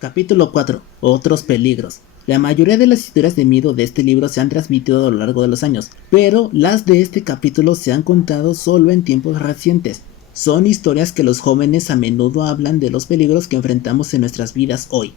Capítulo 4. Otros peligros. La mayoría de las historias de miedo de este libro se han transmitido a lo largo de los años, pero las de este capítulo se han contado solo en tiempos recientes. Son historias que los jóvenes a menudo hablan de los peligros que enfrentamos en nuestras vidas hoy.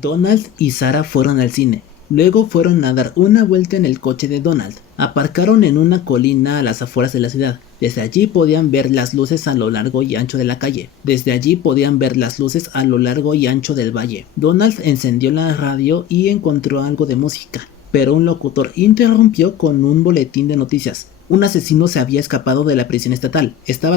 Donald y Sarah fueron al cine. Luego fueron a dar una vuelta en el coche de Donald. Aparcaron en una colina a las afueras de la ciudad. Desde allí podían ver las luces a lo largo y ancho de la calle. Desde allí podían ver las luces a lo largo y ancho del valle. Donald encendió la radio y encontró algo de música, pero un locutor interrumpió con un boletín de noticias. Un asesino se había escapado de la prisión estatal. Estaba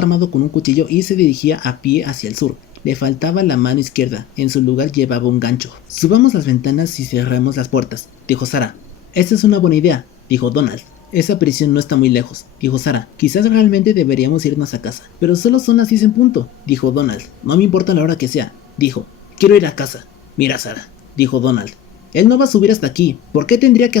armado con un cuchillo y se dirigía a pie hacia el sur. Le faltaba la mano izquierda, en su lugar llevaba un gancho. Subamos las ventanas y cerremos las puertas, dijo Sarah. Esta es una buena idea, dijo Donald. Esa prisión no está muy lejos, dijo Sarah. Quizás realmente deberíamos irnos a casa. Pero solo son las 6 en punto, dijo Donald. No me importa la hora que sea, dijo. Quiero ir a casa. Mira, Sarah, dijo Donald. Él no va a subir hasta aquí. ¿Por qué tendría que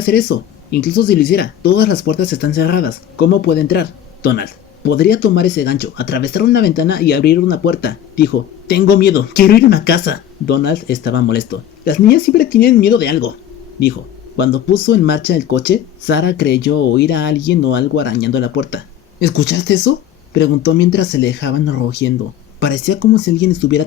hacer eso? Incluso si lo hiciera, todas las puertas están cerradas. ¿Cómo puede entrar? Donald. Podría tomar ese gancho, atravesar una ventana y abrir una puerta, dijo. Tengo miedo, quiero ir a una casa. Donald estaba molesto. Las niñas siempre tienen miedo de algo, dijo. Cuando puso en marcha el coche, Sarah creyó oír a alguien o algo arañando la puerta. ¿Escuchaste eso?, preguntó mientras se alejaban rugiendo. Parecía como si alguien estuviera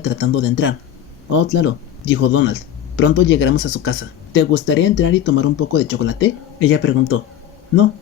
tratando de entrar. Oh, claro, dijo Donald. Pronto llegaremos a su casa. ¿Te gustaría entrar y tomar un poco de chocolate?, ella preguntó. No,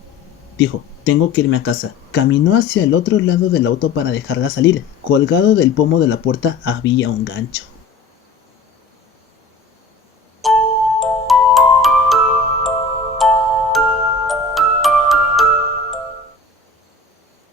dijo. Tengo que irme a casa. Caminó hacia el otro lado del auto para dejarla salir. Colgado del pomo de la puerta había un gancho.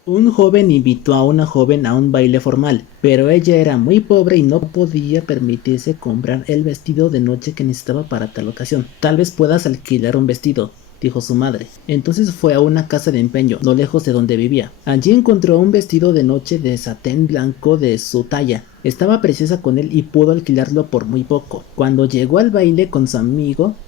Un joven invitó a una joven a un baile formal, pero ella era muy pobre y no podía permitirse comprar el vestido de noche que necesitaba para tal ocasión. Tal vez puedas alquilar un vestido, dijo su madre. Entonces fue a una casa de empeño, no lejos de donde vivía. Allí encontró un vestido de noche de satén blanco de su talla. Estaba preciosa con él y pudo alquilarlo por muy poco. Cuando llegó al baile con su amigo,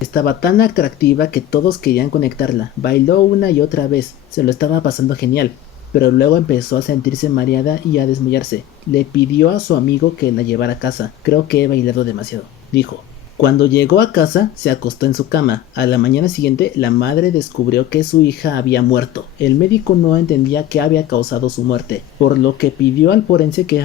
estaba tan atractiva que todos querían conectarla. Bailó una y otra vez, se lo estaba pasando genial. Pero luego empezó a sentirse mareada y a desmayarse. Le pidió a su amigo que la llevara a casa. Creo que he bailado demasiado, dijo. Cuando llegó a casa, se acostó en su cama. A la mañana siguiente, la madre descubrió que su hija había muerto. El médico no entendía qué había causado su muerte, por lo que pidió al forense que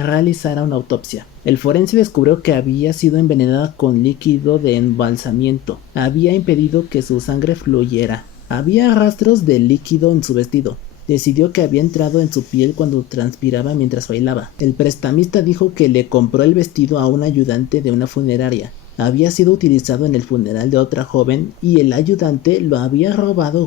realizara una autopsia. El forense descubrió que había sido envenenada con líquido de embalsamiento. Había impedido que su sangre fluyera. Había rastros de líquido en su vestido. Decidió que había entrado en su piel cuando transpiraba mientras bailaba. El prestamista dijo que le compró el vestido a un ayudante de una funeraria. había sido utilizado en el funeral de otra joven y el ayudante lo había robado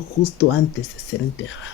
justo antes de ser enterrada.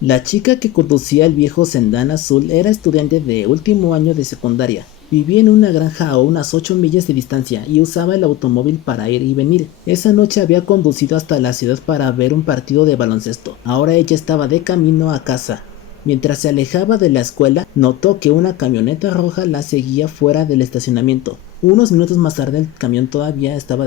La chica que conducía el viejo sedán azul era estudiante de último año de secundaria. Vivía en una granja a unas 8 millas de distancia y usaba el automóvil para ir y venir. Esa noche había conducido hasta la ciudad para ver un partido de baloncesto. Ahora ella estaba de camino a casa. Mientras se alejaba de la escuela, notó que una camioneta roja la seguía fuera del estacionamiento. Unos minutos más tarde el camión todavía estaba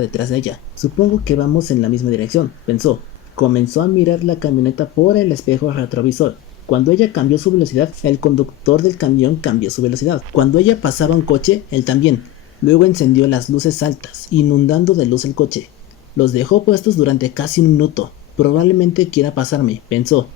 detrás de ella. Supongo que vamos en la misma dirección, pensó. Comenzó a mirar la camioneta por el espejo retrovisor. Cuando ella cambió su velocidad, el conductor del camión cambió su velocidad. Cuando ella pasaba un coche, él también. Luego encendió las luces altas, inundando de luz el coche. Los dejó puestos durante casi un minuto. Probablemente quiera pasarme, pensó,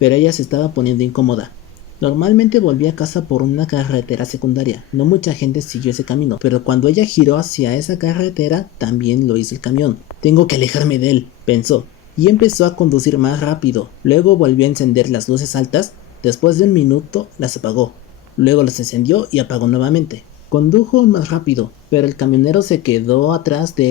pero ella se estaba poniendo incómoda. Normalmente volvía a casa por una carretera secundaria. No mucha gente siguió ese camino, pero cuando ella giró hacia esa carretera, también lo hizo el camión. Tengo que alejarme de él, pensó, y empezó a conducir más rápido. Luego volvió a encender las luces altas. Después de un minuto las apagó. Luego las encendió y apagó nuevamente. Condujo más rápido, pero el camionero se quedó atrás de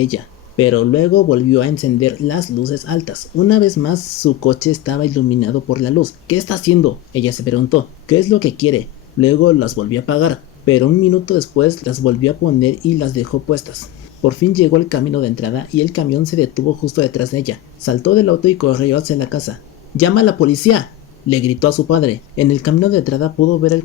ella. Pero luego volvió a encender las luces altas. Una vez más su coche estaba iluminado por la luz. ¿Qué está haciendo?, ella se preguntó. ¿Qué es lo que quiere? Luego las volvió a apagar, pero un minuto después las volvió a poner y las dejó puestas. Por fin llegó al camino de entrada y el camión se detuvo justo detrás de ella. Saltó del auto y corrió hacia la casa. ¡Llama a la policía!, le gritó a su padre. En el camino de entrada pudo ver al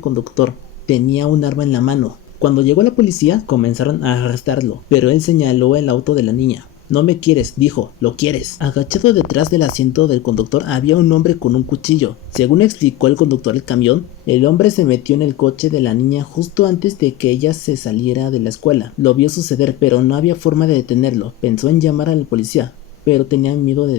conductor. Tenía un arma en la mano. Cuando llegó la policía, comenzaron a arrestarlo, pero él señaló el auto de la niña. No me quieres, dijo, lo quieres. Agachado detrás del asiento del conductor había un hombre con un cuchillo. Según explicó el conductor del camión, el hombre se metió en el coche de la niña justo antes de que ella se saliera de la escuela. Lo vio suceder, pero no había forma de detenerlo. Pensó en llamar a la policía, pero tenía miedo de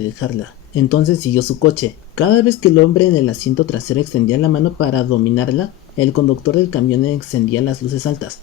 dejarla. Entonces siguió su coche. Cada vez que el hombre en el asiento trasero extendía la mano para dominarla, el conductor del camión encendía las luces altas.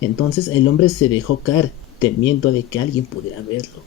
Entonces el hombre se dejó caer, temiendo de que alguien pudiera verlo.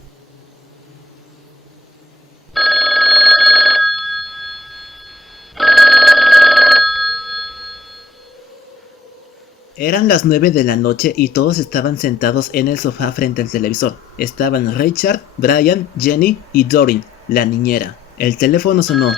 Eran las 9 de la noche y todos estaban sentados en el sofá frente al televisor. Estaban Richard, Brian, Jenny y Doreen, la niñera. El teléfono sonó.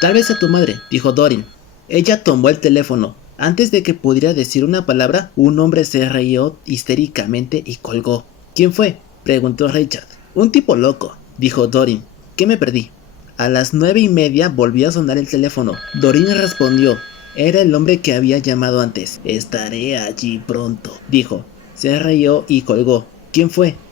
Tal vez a tu madre, dijo Doreen. Ella tomó el teléfono. Antes de que pudiera decir una palabra, un hombre se rió histéricamente y colgó. ¿Quién fue?, preguntó Richard. Un tipo loco, dijo Doreen. ¿Qué me perdí? A las 9:30 volvió a sonar el teléfono. Doreen respondió. Era el hombre que había llamado antes. Estaré allí pronto, dijo. Se rió y colgó. ¿Quién fue?,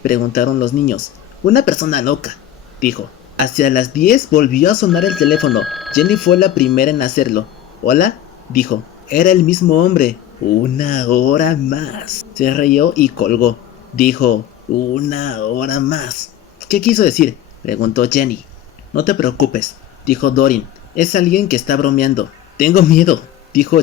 preguntaron los niños. Una persona loca, dijo. Hacia las 10 volvió a sonar el teléfono. Jenny fue la primera en hacerlo. ¿Hola?, dijo. Era el mismo hombre. Una hora más. Se rió y colgó. Dijo, una hora más. ¿Qué quiso decir?, preguntó Jenny. No te preocupes, dijo Doreen. Es alguien que está bromeando. Tengo miedo, dijo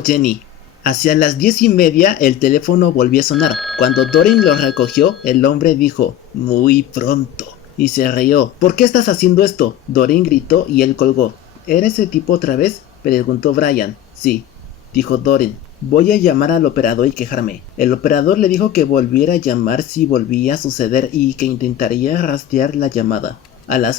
Jenny. Hacia las 10:30 el teléfono volvió a sonar. Cuando Doreen lo recogió, el hombre dijo, muy pronto, y se rió. ¿Por qué estás haciendo esto?, Doreen gritó y él colgó. ¿Era ese tipo otra vez?, preguntó Brian. Sí, dijo Doreen. Voy a llamar al operador y quejarme. El operador le dijo que volviera a llamar si volvía a suceder y que intentaría rastrear la llamada. A las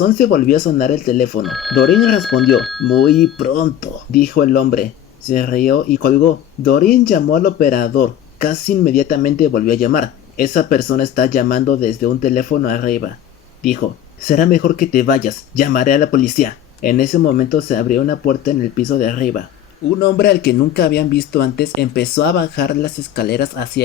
11 volvió a sonar el teléfono. Doreen respondió. Muy pronto, dijo el hombre. Se rió y colgó. Doreen llamó al operador. Casi inmediatamente volvió a llamar. Esa persona está llamando desde un teléfono arriba, dijo. Será mejor que te vayas. Llamaré a la policía. En ese momento se abrió una puerta en el piso de arriba. Un hombre al que nunca habían visto antes empezó a bajar las escaleras hacia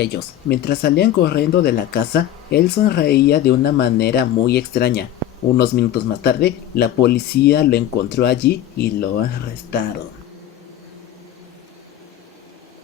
ellos. Mientras salían corriendo de la casa, él sonreía de una manera muy extraña. Unos minutos más tarde, la policía lo encontró allí y lo arrestaron.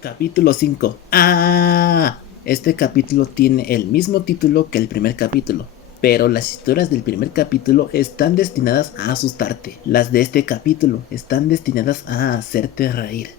Capítulo 5. ¡Ah! Este capítulo tiene el mismo título que el primer capítulo, pero las historias del primer capítulo están destinadas a asustarte. Las de este capítulo están destinadas a hacerte reír.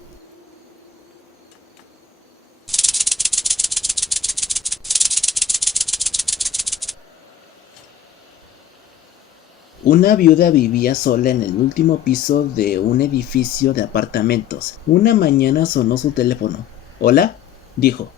Una viuda vivía sola en el último piso de un edificio de apartamentos. Una mañana sonó su teléfono. ¿Hola? Dijo.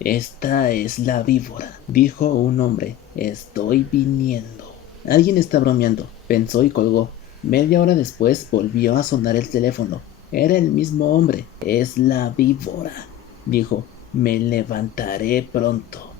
Esta es la víbora, dijo un hombre. Estoy viniendo. Alguien está bromeando, pensó y colgó. Media hora después volvió a sonar el teléfono. Era el mismo hombre. Es la víbora, dijo. Me levantaré pronto.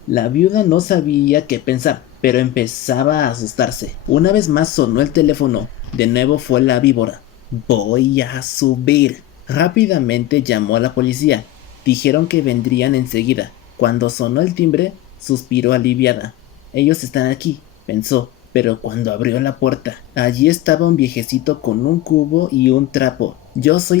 La viuda no sabía qué pensar, pero empezaba a asustarse. Una vez más sonó el teléfono. De nuevo fue la víbora. Voy a subir. Rápidamente llamó a la policía. Dijeron que vendrían enseguida. Cuando sonó el timbre, suspiró aliviada. Ellos están aquí, pensó, pero cuando abrió la puerta, allí estaba un viejecito con un cubo y un trapo. Yo soy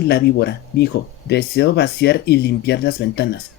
la víbora, dijo. Deseo vaciar y limpiar las ventanas.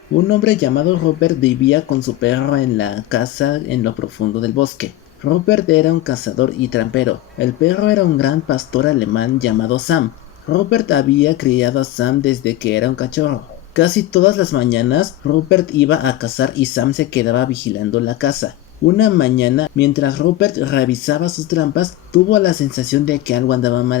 Un hombre llamado Robert vivía con su perro en la casa en lo profundo del bosque. Robert era un cazador y trampero. El perro era un gran pastor alemán llamado Sam. Robert había criado a Sam desde que era un cachorro. Casi todas las mañanas, Robert iba a cazar y Sam se quedaba vigilando la casa. Una mañana, mientras Robert revisaba sus trampas, tuvo la sensación de que algo andaba mal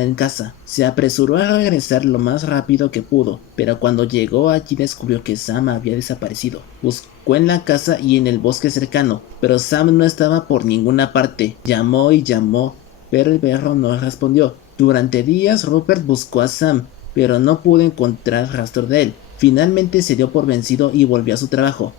en casa. Se apresuró a regresar lo más rápido que pudo, pero cuando llegó allí descubrió que Sam había desaparecido. Buscó en la casa y en el bosque cercano, pero Sam no estaba por ninguna parte. Llamó y llamó, pero el perro no respondió. Durante días Robert buscó a Sam, pero no pudo encontrar rastro de él. Finalmente se dio por vencido y volvió a su trabajo.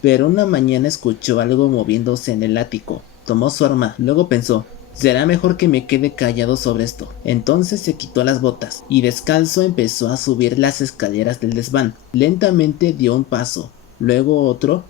Pero una mañana escuchó algo moviéndose en el ático. Tomó su arma, luego pensó, será mejor que me quede callado sobre esto. Entonces se quitó las botas y descalzo empezó a subir las escaleras del desván. Lentamente dio un paso, luego otro,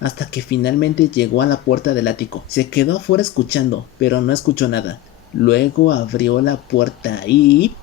hasta que finalmente llegó a la puerta del ático. Se quedó afuera escuchando, pero no escuchó nada. Luego abrió la puerta y...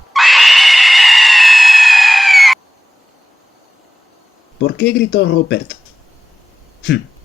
¿Por qué gritó Rupert?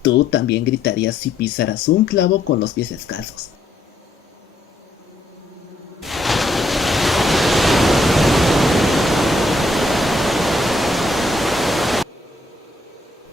Tú también gritarías si pisaras un clavo con los pies descalzos.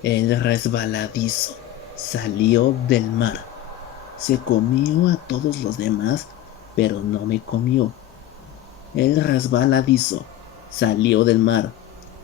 El resbaladizo salió del mar. Se comió a todos los demás, pero no me comió. El resbaladizo salió del mar.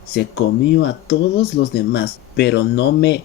Se comió a todos los demás, pero no me...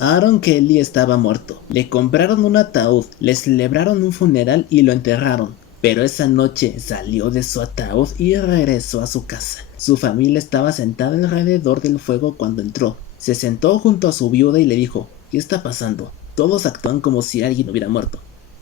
Aaron Kelly estaba muerto. Le compraron un ataúd, le celebraron un funeral y lo enterraron. Pero esa noche salió de su ataúd y regresó a su casa. Su familia estaba sentada alrededor del fuego cuando entró. Se sentó junto a su viuda y le dijo, ¿qué está pasando? Todos actúan como si alguien hubiera muerto.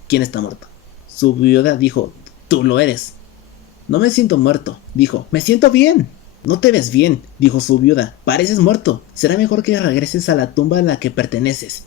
¿Quién está muerto? Su viuda dijo, tú lo eres. No me siento muerto, dijo, me siento bien. No te ves bien, dijo su viuda, pareces muerto. Será mejor que regreses a la tumba a la que perteneces.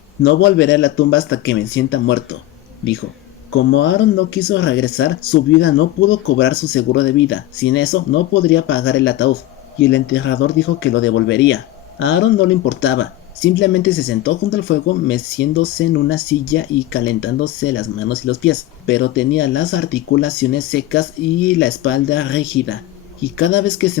No volveré a la tumba hasta que me sienta muerto, dijo. Como Aaron no quiso regresar, su viuda no pudo cobrar su seguro de vida. Sin eso, no podría pagar el ataúd, y el enterrador dijo que lo devolvería. A Aaron no le importaba, simplemente se sentó junto al fuego meciéndose en una silla y calentándose las manos y los pies, pero tenía las articulaciones secas y la espalda rígida, y cada vez que se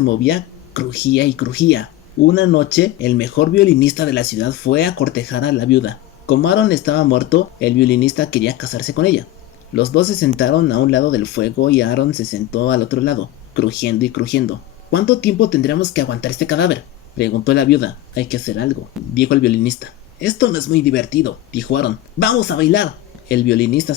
movía, crujía y crujía. Una noche, el mejor violinista de la ciudad fue a cortejar a la viuda. Como Aaron estaba muerto, el violinista quería casarse con ella. Los dos se sentaron a un lado del fuego y Aaron se sentó al otro lado, crujiendo y crujiendo. ¿Cuánto tiempo tendremos que aguantar este cadáver?, preguntó la viuda. Hay que hacer algo, dijo el violinista. Esto no es muy divertido, dijo Aaron. ¡Vamos a bailar! El violinista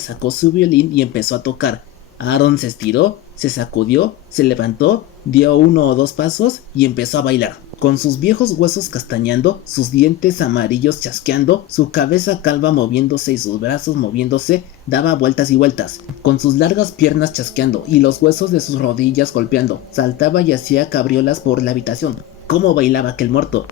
sacó su violín y empezó a tocar. Aaron se estiró, se sacudió, se levantó, dio 1 o 2 pasos y empezó a bailar. Con sus viejos huesos castañando, sus dientes amarillos chasqueando, su cabeza calva moviéndose y sus brazos moviéndose, daba vueltas y vueltas. Con sus largas piernas chasqueando y los huesos de sus rodillas golpeando, saltaba y hacía cabriolas por la habitación. ¿Cómo bailaba aquel muerto?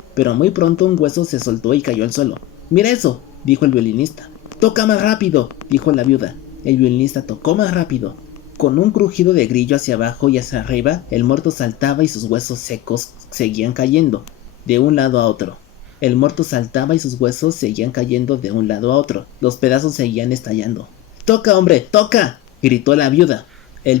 Pero muy pronto un hueso se soltó y cayó al suelo. ¡Mira eso!, dijo el violinista. ¡Toca más rápido!, dijo la viuda. El violinista tocó más rápido. Con un crujido de grillo hacia abajo y hacia arriba, el muerto saltaba y sus huesos secos seguían cayendo, de un lado a otro. El muerto saltaba y sus huesos seguían cayendo de un lado a otro. Los pedazos seguían estallando. ¡Toca, hombre! ¡Toca!, gritó la viuda. El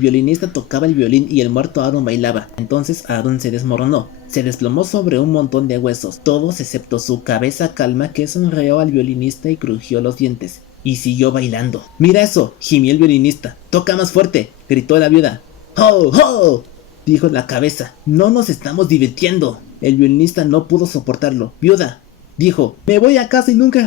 violinista tocaba el violín y el muerto Aaron bailaba. Entonces Aaron se desmoronó. Se desplomó sobre un montón de huesos, todos excepto su cabeza calma, que sonrió al violinista y crujió los dientes. Y siguió bailando. ¡Mira eso!, gimió el violinista. ¡Toca más fuerte!, gritó la viuda. ¡Ho, ho!, dijo la cabeza. ¡No nos estamos divirtiendo! El violinista no pudo soportarlo. ¡Viuda!, dijo, me voy a casa y nunca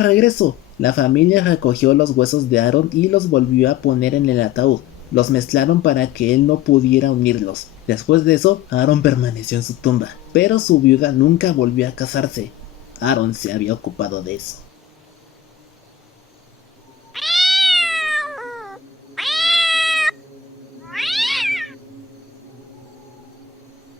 regreso. La familia recogió los huesos de Aaron y los volvió a poner en el ataúd. Los mezclaron para que él no pudiera unirlos. Después de eso, Aaron permaneció en su tumba, pero su viuda nunca volvió a casarse. Aaron se había ocupado de eso.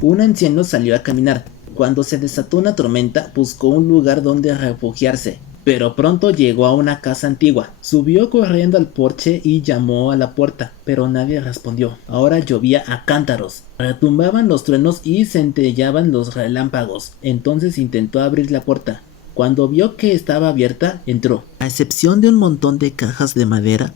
Un anciano salió a caminar. Cuando se desató una tormenta, buscó un lugar donde refugiarse. Pero pronto llegó a una casa antigua. Subió corriendo al porche y llamó a la puerta, pero nadie respondió. Ahora llovía a cántaros. Retumbaban los truenos y centellaban los relámpagos. Entonces intentó abrir la puerta. Cuando vio que estaba abierta, entró. A excepción de un montón de cajas de madera,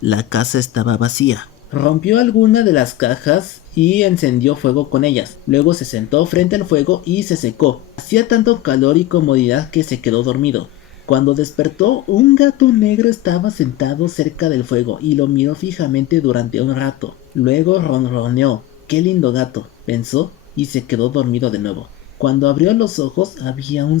la casa estaba vacía. Rompió alguna de las cajas y encendió fuego con ellas. Luego se sentó frente al fuego y se secó. Hacía tanto calor y comodidad que se quedó dormido. Cuando despertó, un gato negro estaba sentado cerca del fuego y lo miró fijamente durante un rato. Luego ronroneó. ¡Qué lindo gato!, pensó, y se quedó dormido de nuevo. Cuando abrió los ojos, había un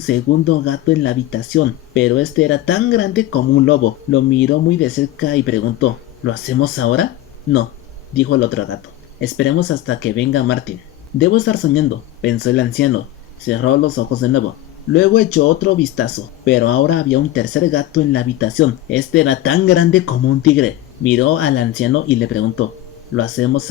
segundo gato en la habitación, pero este era tan grande como un lobo. Lo miró muy de cerca y preguntó, ¿lo hacemos ahora? No, dijo el otro gato. Esperemos hasta que venga Martin. Debo estar soñando, pensó el anciano. Cerró los ojos de nuevo. Luego echó otro vistazo, pero ahora había un tercer gato en la habitación. Este era tan grande como un tigre. Miró al anciano y le preguntó, ¿lo hacemos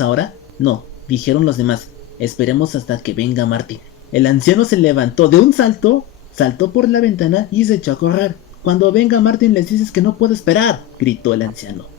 ahora? No, dijeron los demás. Esperemos hasta que venga Martin. El anciano se levantó de un salto, saltó por la ventana y se echó a correr. Cuando venga Martin les dices que no puedo esperar, gritó el anciano.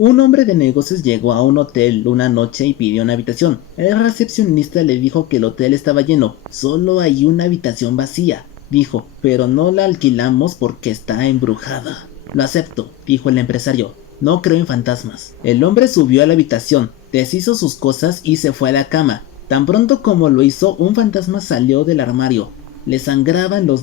Un hombre de negocios llegó a un hotel una noche y pidió una habitación. El recepcionista le dijo que el hotel estaba lleno. Solo hay una habitación vacía, dijo, pero no la alquilamos porque está embrujada. Lo acepto, dijo el empresario. No creo en fantasmas. El hombre subió a la habitación, deshizo sus cosas y se fue a la cama. Tan pronto como lo hizo, un fantasma salió del armario. Le sangraban los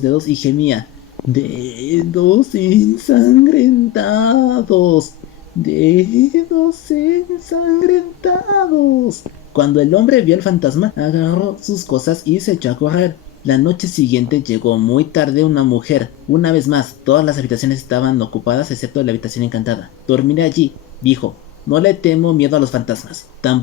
dedos y gemía. Dedos ensangrentados. Dedos ensangrentados. Cuando el hombre vio al fantasma, agarró sus cosas y se echó a correr. La noche siguiente llegó muy tarde una mujer. Una vez más, todas las habitaciones estaban ocupadas excepto la habitación encantada. Dormiré allí, dijo. No le temo miedo a los fantasmas. Tan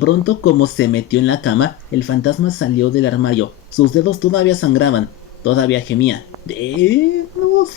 pronto como se metió en la cama, el fantasma salió del armario. Sus dedos todavía sangraban. Todavía gemía. Dedos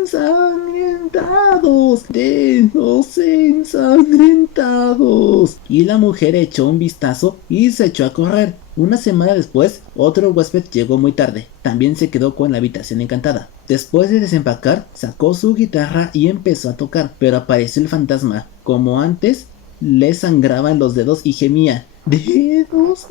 ensangrentados. Dedos ensangrentados. Y la mujer echó un vistazo y se echó a correr. Una semana después, otro huésped llegó muy tarde. También se quedó con la habitación encantada. Después de desempacar, sacó su guitarra y empezó a tocar. Pero apareció el fantasma. Como antes, le sangraban los dedos y gemía. Dedos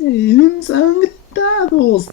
ensangrentados.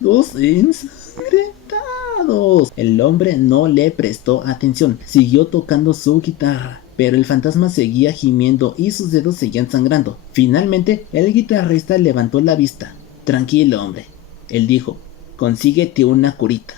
Dedos ensangrentados. El hombre no le prestó atención. Siguió tocando su guitarra. Pero el fantasma seguía gimiendo y sus dedos seguían sangrando. Finalmente, el guitarrista levantó la vista. Tranquilo, hombre, él dijo, consíguete una curita.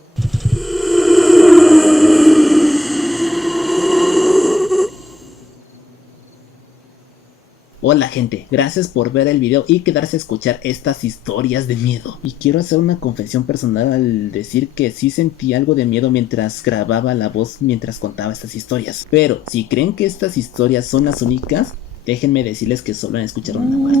Hola gente, gracias por ver el video y quedarse a escuchar estas historias de miedo. Y quiero hacer una confesión personal al decir que sí sentí algo de miedo mientras grababa la voz mientras contaba estas historias. Pero si creen que estas historias son las únicas, déjenme decirles que solo han escuchado una parte.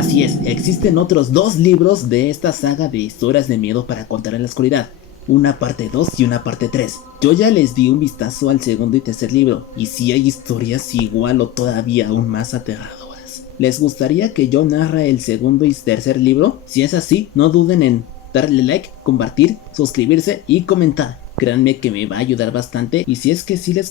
Así es, existen otros 2 libros de esta saga de historias de miedo para contar en la oscuridad. Una parte 2 y una parte 3. Yo ya les di un vistazo al segundo y tercer libro, y sí hay historias igual o todavía aún más aterradoras. ¿Les gustaría que yo narre el segundo y tercer libro? Si es así, no duden en darle like, compartir, suscribirse y comentar. Créanme que me va a ayudar bastante, y si es que sí les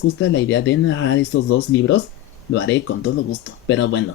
gusta la idea de narrar estos dos libros, lo haré con todo gusto. Pero bueno,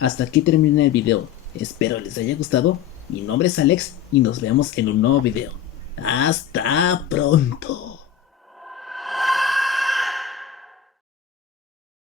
hasta aquí termina el video. Espero les haya gustado. Mi nombre es Alex y nos vemos en un nuevo video. ¡Hasta pronto!